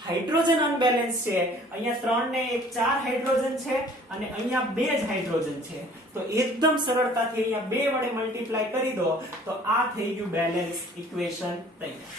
હાઇડ્રોજન અનબેલેન્સ છે અહીંયા 3 ને 1 4 હાઇડ્રોજન છે અને અહીંયા 2 જ હાઇડ્રોજન છે તો એકદમ સરળતાથી અહીંયા 2 વડે મલ્ટીપ્લાય કરી દો તો આ થઈ ગયું બેલેન્સ ઇક્વેશન તૈયાર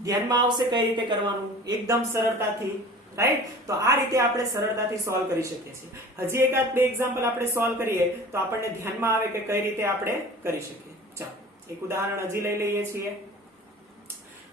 ધ્યાનમાં આવશે કઈ રીતે કરવાનું એકદમ સરળતાથી રાઈટ તો આ રીતે આપણે સરળતાથી સોલ્વ કરી શકીએ છીએ હજી એકાદ બે એક્ઝામ્પલ આપણે સોલ્વ કરીએ તો આપણને ધ્યાનમાં આવે કે કઈ રીતે આપણે કરી શકીએ ચાલો એક ઉદાહરણ હજી લઈ લઈએ છીએ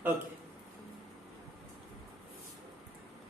ઓકે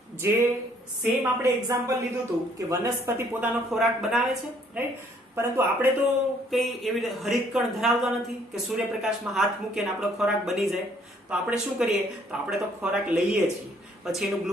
જે સેમ આપણે એક્ઝામ્પલ લીધું હતું કે વનસ્પતિ પોતાનો ખોરાક બનાવે છે રાઈટ પરંતુ આપણે તો કઈ એવી હરિતકણ ધરાવતા નથી કે સૂર્યપ્રકાશમાં હાથ મૂકીને આપણો ખોરાક બની જાય તો આપણે શું કરીએ તો આપણે તો ખોરાક લઈએ છીએ પછી એનું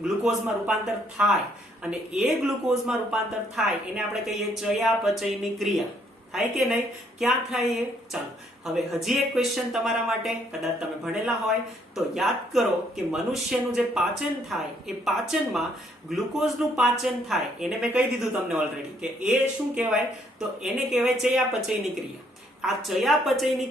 ગ્લુકોઝમાં રૂપાંતર થાય અને એ ગ્લુકોઝમાં રૂપાંતર થાય એને આપણે કહીએ ચયાપચયની ક્રિયા થાય કે નહીં ક્યાં થાય એ ચાલો હવે હજી એક ક્વેશ્ચન તમારા માટે કદાચ તમે ભણેલા હોય તો યાદ કરો કે મનુષ્યનું જે પાચન થાય એ પાચનમાં ગ્લુકોઝનું પાચન થાય એને મેં કહી દીધું તમને ઓલરેડી કે એ શું કહેવાય તો એને કહેવાય ચયાપચયની ક્રિયા આ ચયાપચયની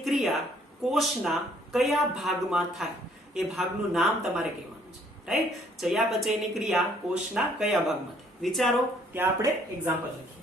ક્રિયા કોષના કયા ભાગમાં થાય એ ભાગનું નામ તમારે કહેવાનું છે રાઈટ ચયાપચયની ક્રિયા કોષના કયા ભાગમાં થાય વિચારો ત્યાં આપણે એક્ઝામ્પલ લખીએ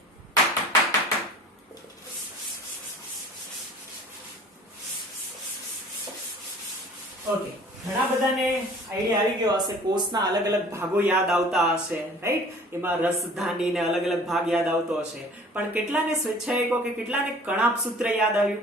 ઓકે ઘણા બધાને આઈડિયા આવી ગયો હશે કોષના અલગ અલગ ભાગો યાદ આવતા હશે રાઈટ એમાં રસધાની ને અલગ અલગ ભાગ યાદ આવતો હશે પણ કેટલાને સ્વેચ્છાયકો કે કેટલાને કણાભ સૂત્ર યાદ આવ્યું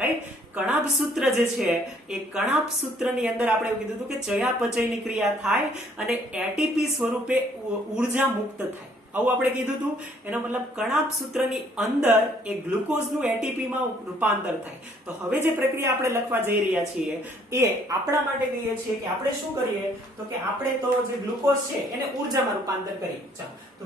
રાઈટ કણાભ સૂત્ર જે છે એ કણાભ સૂત્રની અંદર આપણે એવું કીધું હતું કે ચયાપચયની ક્રિયા થાય અને એટીપી સ્વરૂપે ઊર્જા મુક્ત થાય આવું આપણે કીધું હતું એનો મતલબ કણાભ સૂત્રની અંદર એ ગ્લુકોઝનું એટીપી માં રૂપાંતર થાય તો હવે જે પ્રક્રિયા આપણે લખવા જઈ રહ્યા છીએ એ આપણા માટે કહીએ છીએ કે આપણે શું કરીએ તો કે આપણે તો જે ગ્લુકોઝ છે એને ઊર્જામાં રૂપાંતર કરીએ ચાલો તો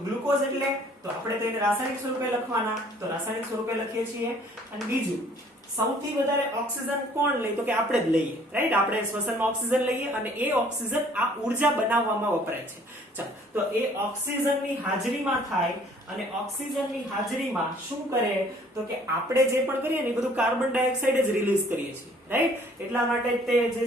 ગ્લુકોઝ એટલે તો આપણે તો એને રાસાયણિક સ્વરૂપે લખવાના તો રાસાયણિક સ્વરૂપે લખીએ છીએ અને બીજું સૌથી વધારે ઓક્સિજન કોણ લે તો કે આપણે જ લઈએ રાઈટ આપણે શ્વસનમાં ઓક્સિજન લઈએ અને એ ઓક્સિજન આ ઊર્જા બનાવવામાં વપરાય છે ચાલો તો એ ઓક્સિજનની હાજરીમાં થાય અને ઓક્સિજનની હાજરીમાં શું કરે તો કે આપણે જે પણ કરીએ ને એ બધું કાર્બન ડાયોક્સાઇડ જ રિલીઝ કરીએ છીએ રાઈટ એટલા માટે તે જે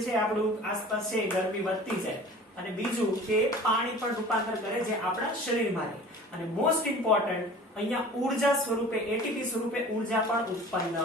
છે આપણું આસપાસ છે ગરમી વધતી જાય અને બીજું કે પાણી પણ રૂપાંતર કરે જે આપણા શરીરમાં રહે અને મોસ્ટ ઇમ્પોર્ટન્ટ અહીંયા ઊર્જા સ્વરૂપે એટીપી સ્વરૂપે ઊર્જા પણ ઉત્પન્ન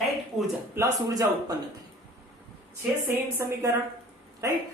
રાઈટ ઊર્જા પ્લસ ઊર્જા ઉત્પન્ન થાય છે સેમ સમીકરણ રાઈટ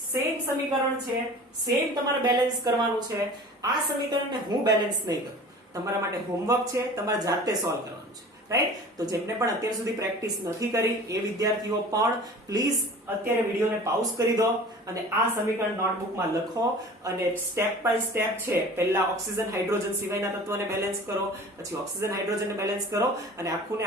સેમ સમીકરણ છે સેમ તમારે બેલેન્સ કરવાનું છે આ સમીકરણને હું બેલેન્સ નહીં કરું તમારા માટે હોમવર્ક છે તમારે જાતે સોલ્વ કરવાનું છે રાઈટ તો જેમને પણ અત્યાર સુધી પ્રેક્ટિસ નથી કરી એ વિદ્યાર્થીઓ પણ પ્લીઝ અત્યારે વિડીયોને પાઉઝ કરી દો અને આ સમીકરણ નોટબુકમાં લખો અને સ્ટેપ બાય સ્ટેપ છે પહેલા ઓક્સિજન હાઇડ્રોજન સિવાયના તત્વોને બેલેન્સ કરો પછી ઓક્સિજન હાઇડ્રોજનને બેલેન્સ કરો અને આખું ને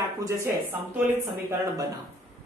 આખું જે છે સમતોલિત સમીકરણ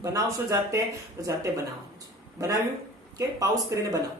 બનાવશો જાતે તો જાતે બનાવવાનું છે બનાવ્યું કે પાઉઝ કરીને બનાવો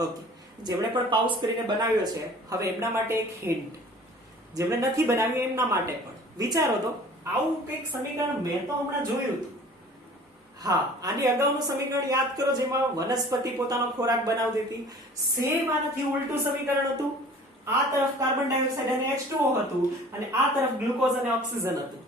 ઓકે જેમણે પણ પાઉઝ કરીને બનાવ્યો છે હવે એમના માટે એક હિન્ટ જેમણે નથી બનાવ્યું એમના માટે પણ વિચારો તો આવું કંઈક સમીકરણ મેં તો હમણાં જોયું હતું હા આની અગાઉનું સમીકરણ યાદ કરો જેમાં વનસ્પતિ પોતાનો ખોરાક બનાવતી હતી સેમ આનાથી ઉલટું સમીકરણ હતું આ તરફ કાર્બન ડાયોક્સાઇડ અને H2O હતું અને આ તરફ ગ્લુકોઝ અને ઓક્સિજન હતું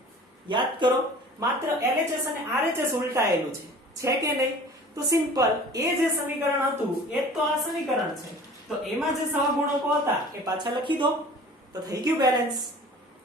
યાદ કરો માત્ર LHS અને RHS ઉલટાયેલું છે કે નહીં તો સિમ્પલ એ જે સમીકરણ હતું એ તો આ સમીકરણ છે તો એમાં જે સહગુણકો હતા એ પાછા લખી દો તો થઈ ગયું બેલેન્સ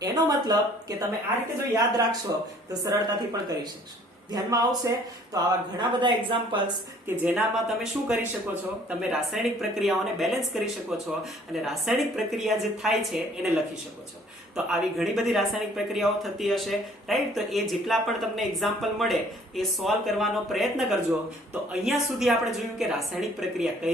એનો મતલબ કે તમે આ રીતે જો યાદ રાખશો તો સરળતાથી પણ કરી શકશો ધ્યાનમાં આવશે તો આવા ઘણા બધા એક્ઝામ્પલ્સ કે જેનામાં તમે શું કરી શકો છો, તમે રાસાયણિક પ્રક્રિયાઓને બેલેન્સ કરી શકો છો અને રાસાયણિક પ્રક્રિયા જે થાય છે એને લખી શકો છો. તો આવી ઘણી બધી રાસાયણિક પ્રક્રિયાઓ થતી હશે, રાઈટ? તો એ જેટલા પણ તમને એક્ઝામ્પલ મળે એ સોલ્વ કરવાનો પ્રયત્ન કરજો. તો અહીંયા સુધી આપણે જોયું કે રાસાયણિક પ્રક્રિયા કઈ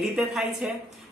રીતે થાય છે,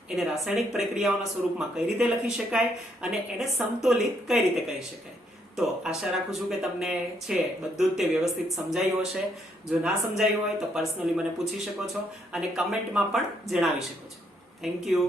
એને રાસાયણિક પ્રક્રિયાઓના સ્વરૂપમાં કઈ રીતે લખી શકાય અને એને સમતોલિત કઈ રીતે કરી શકાય. તો આશા રાખું છું કે તમને છે બધું જ તે વ્યવસ્થિત સમજાયું હશે. જો ના સમજાયું હોય તો પર્સનલી મને પૂછી શકો છો અને કમેન્ટમાં પણ જણાવી શકો છો. Thank you.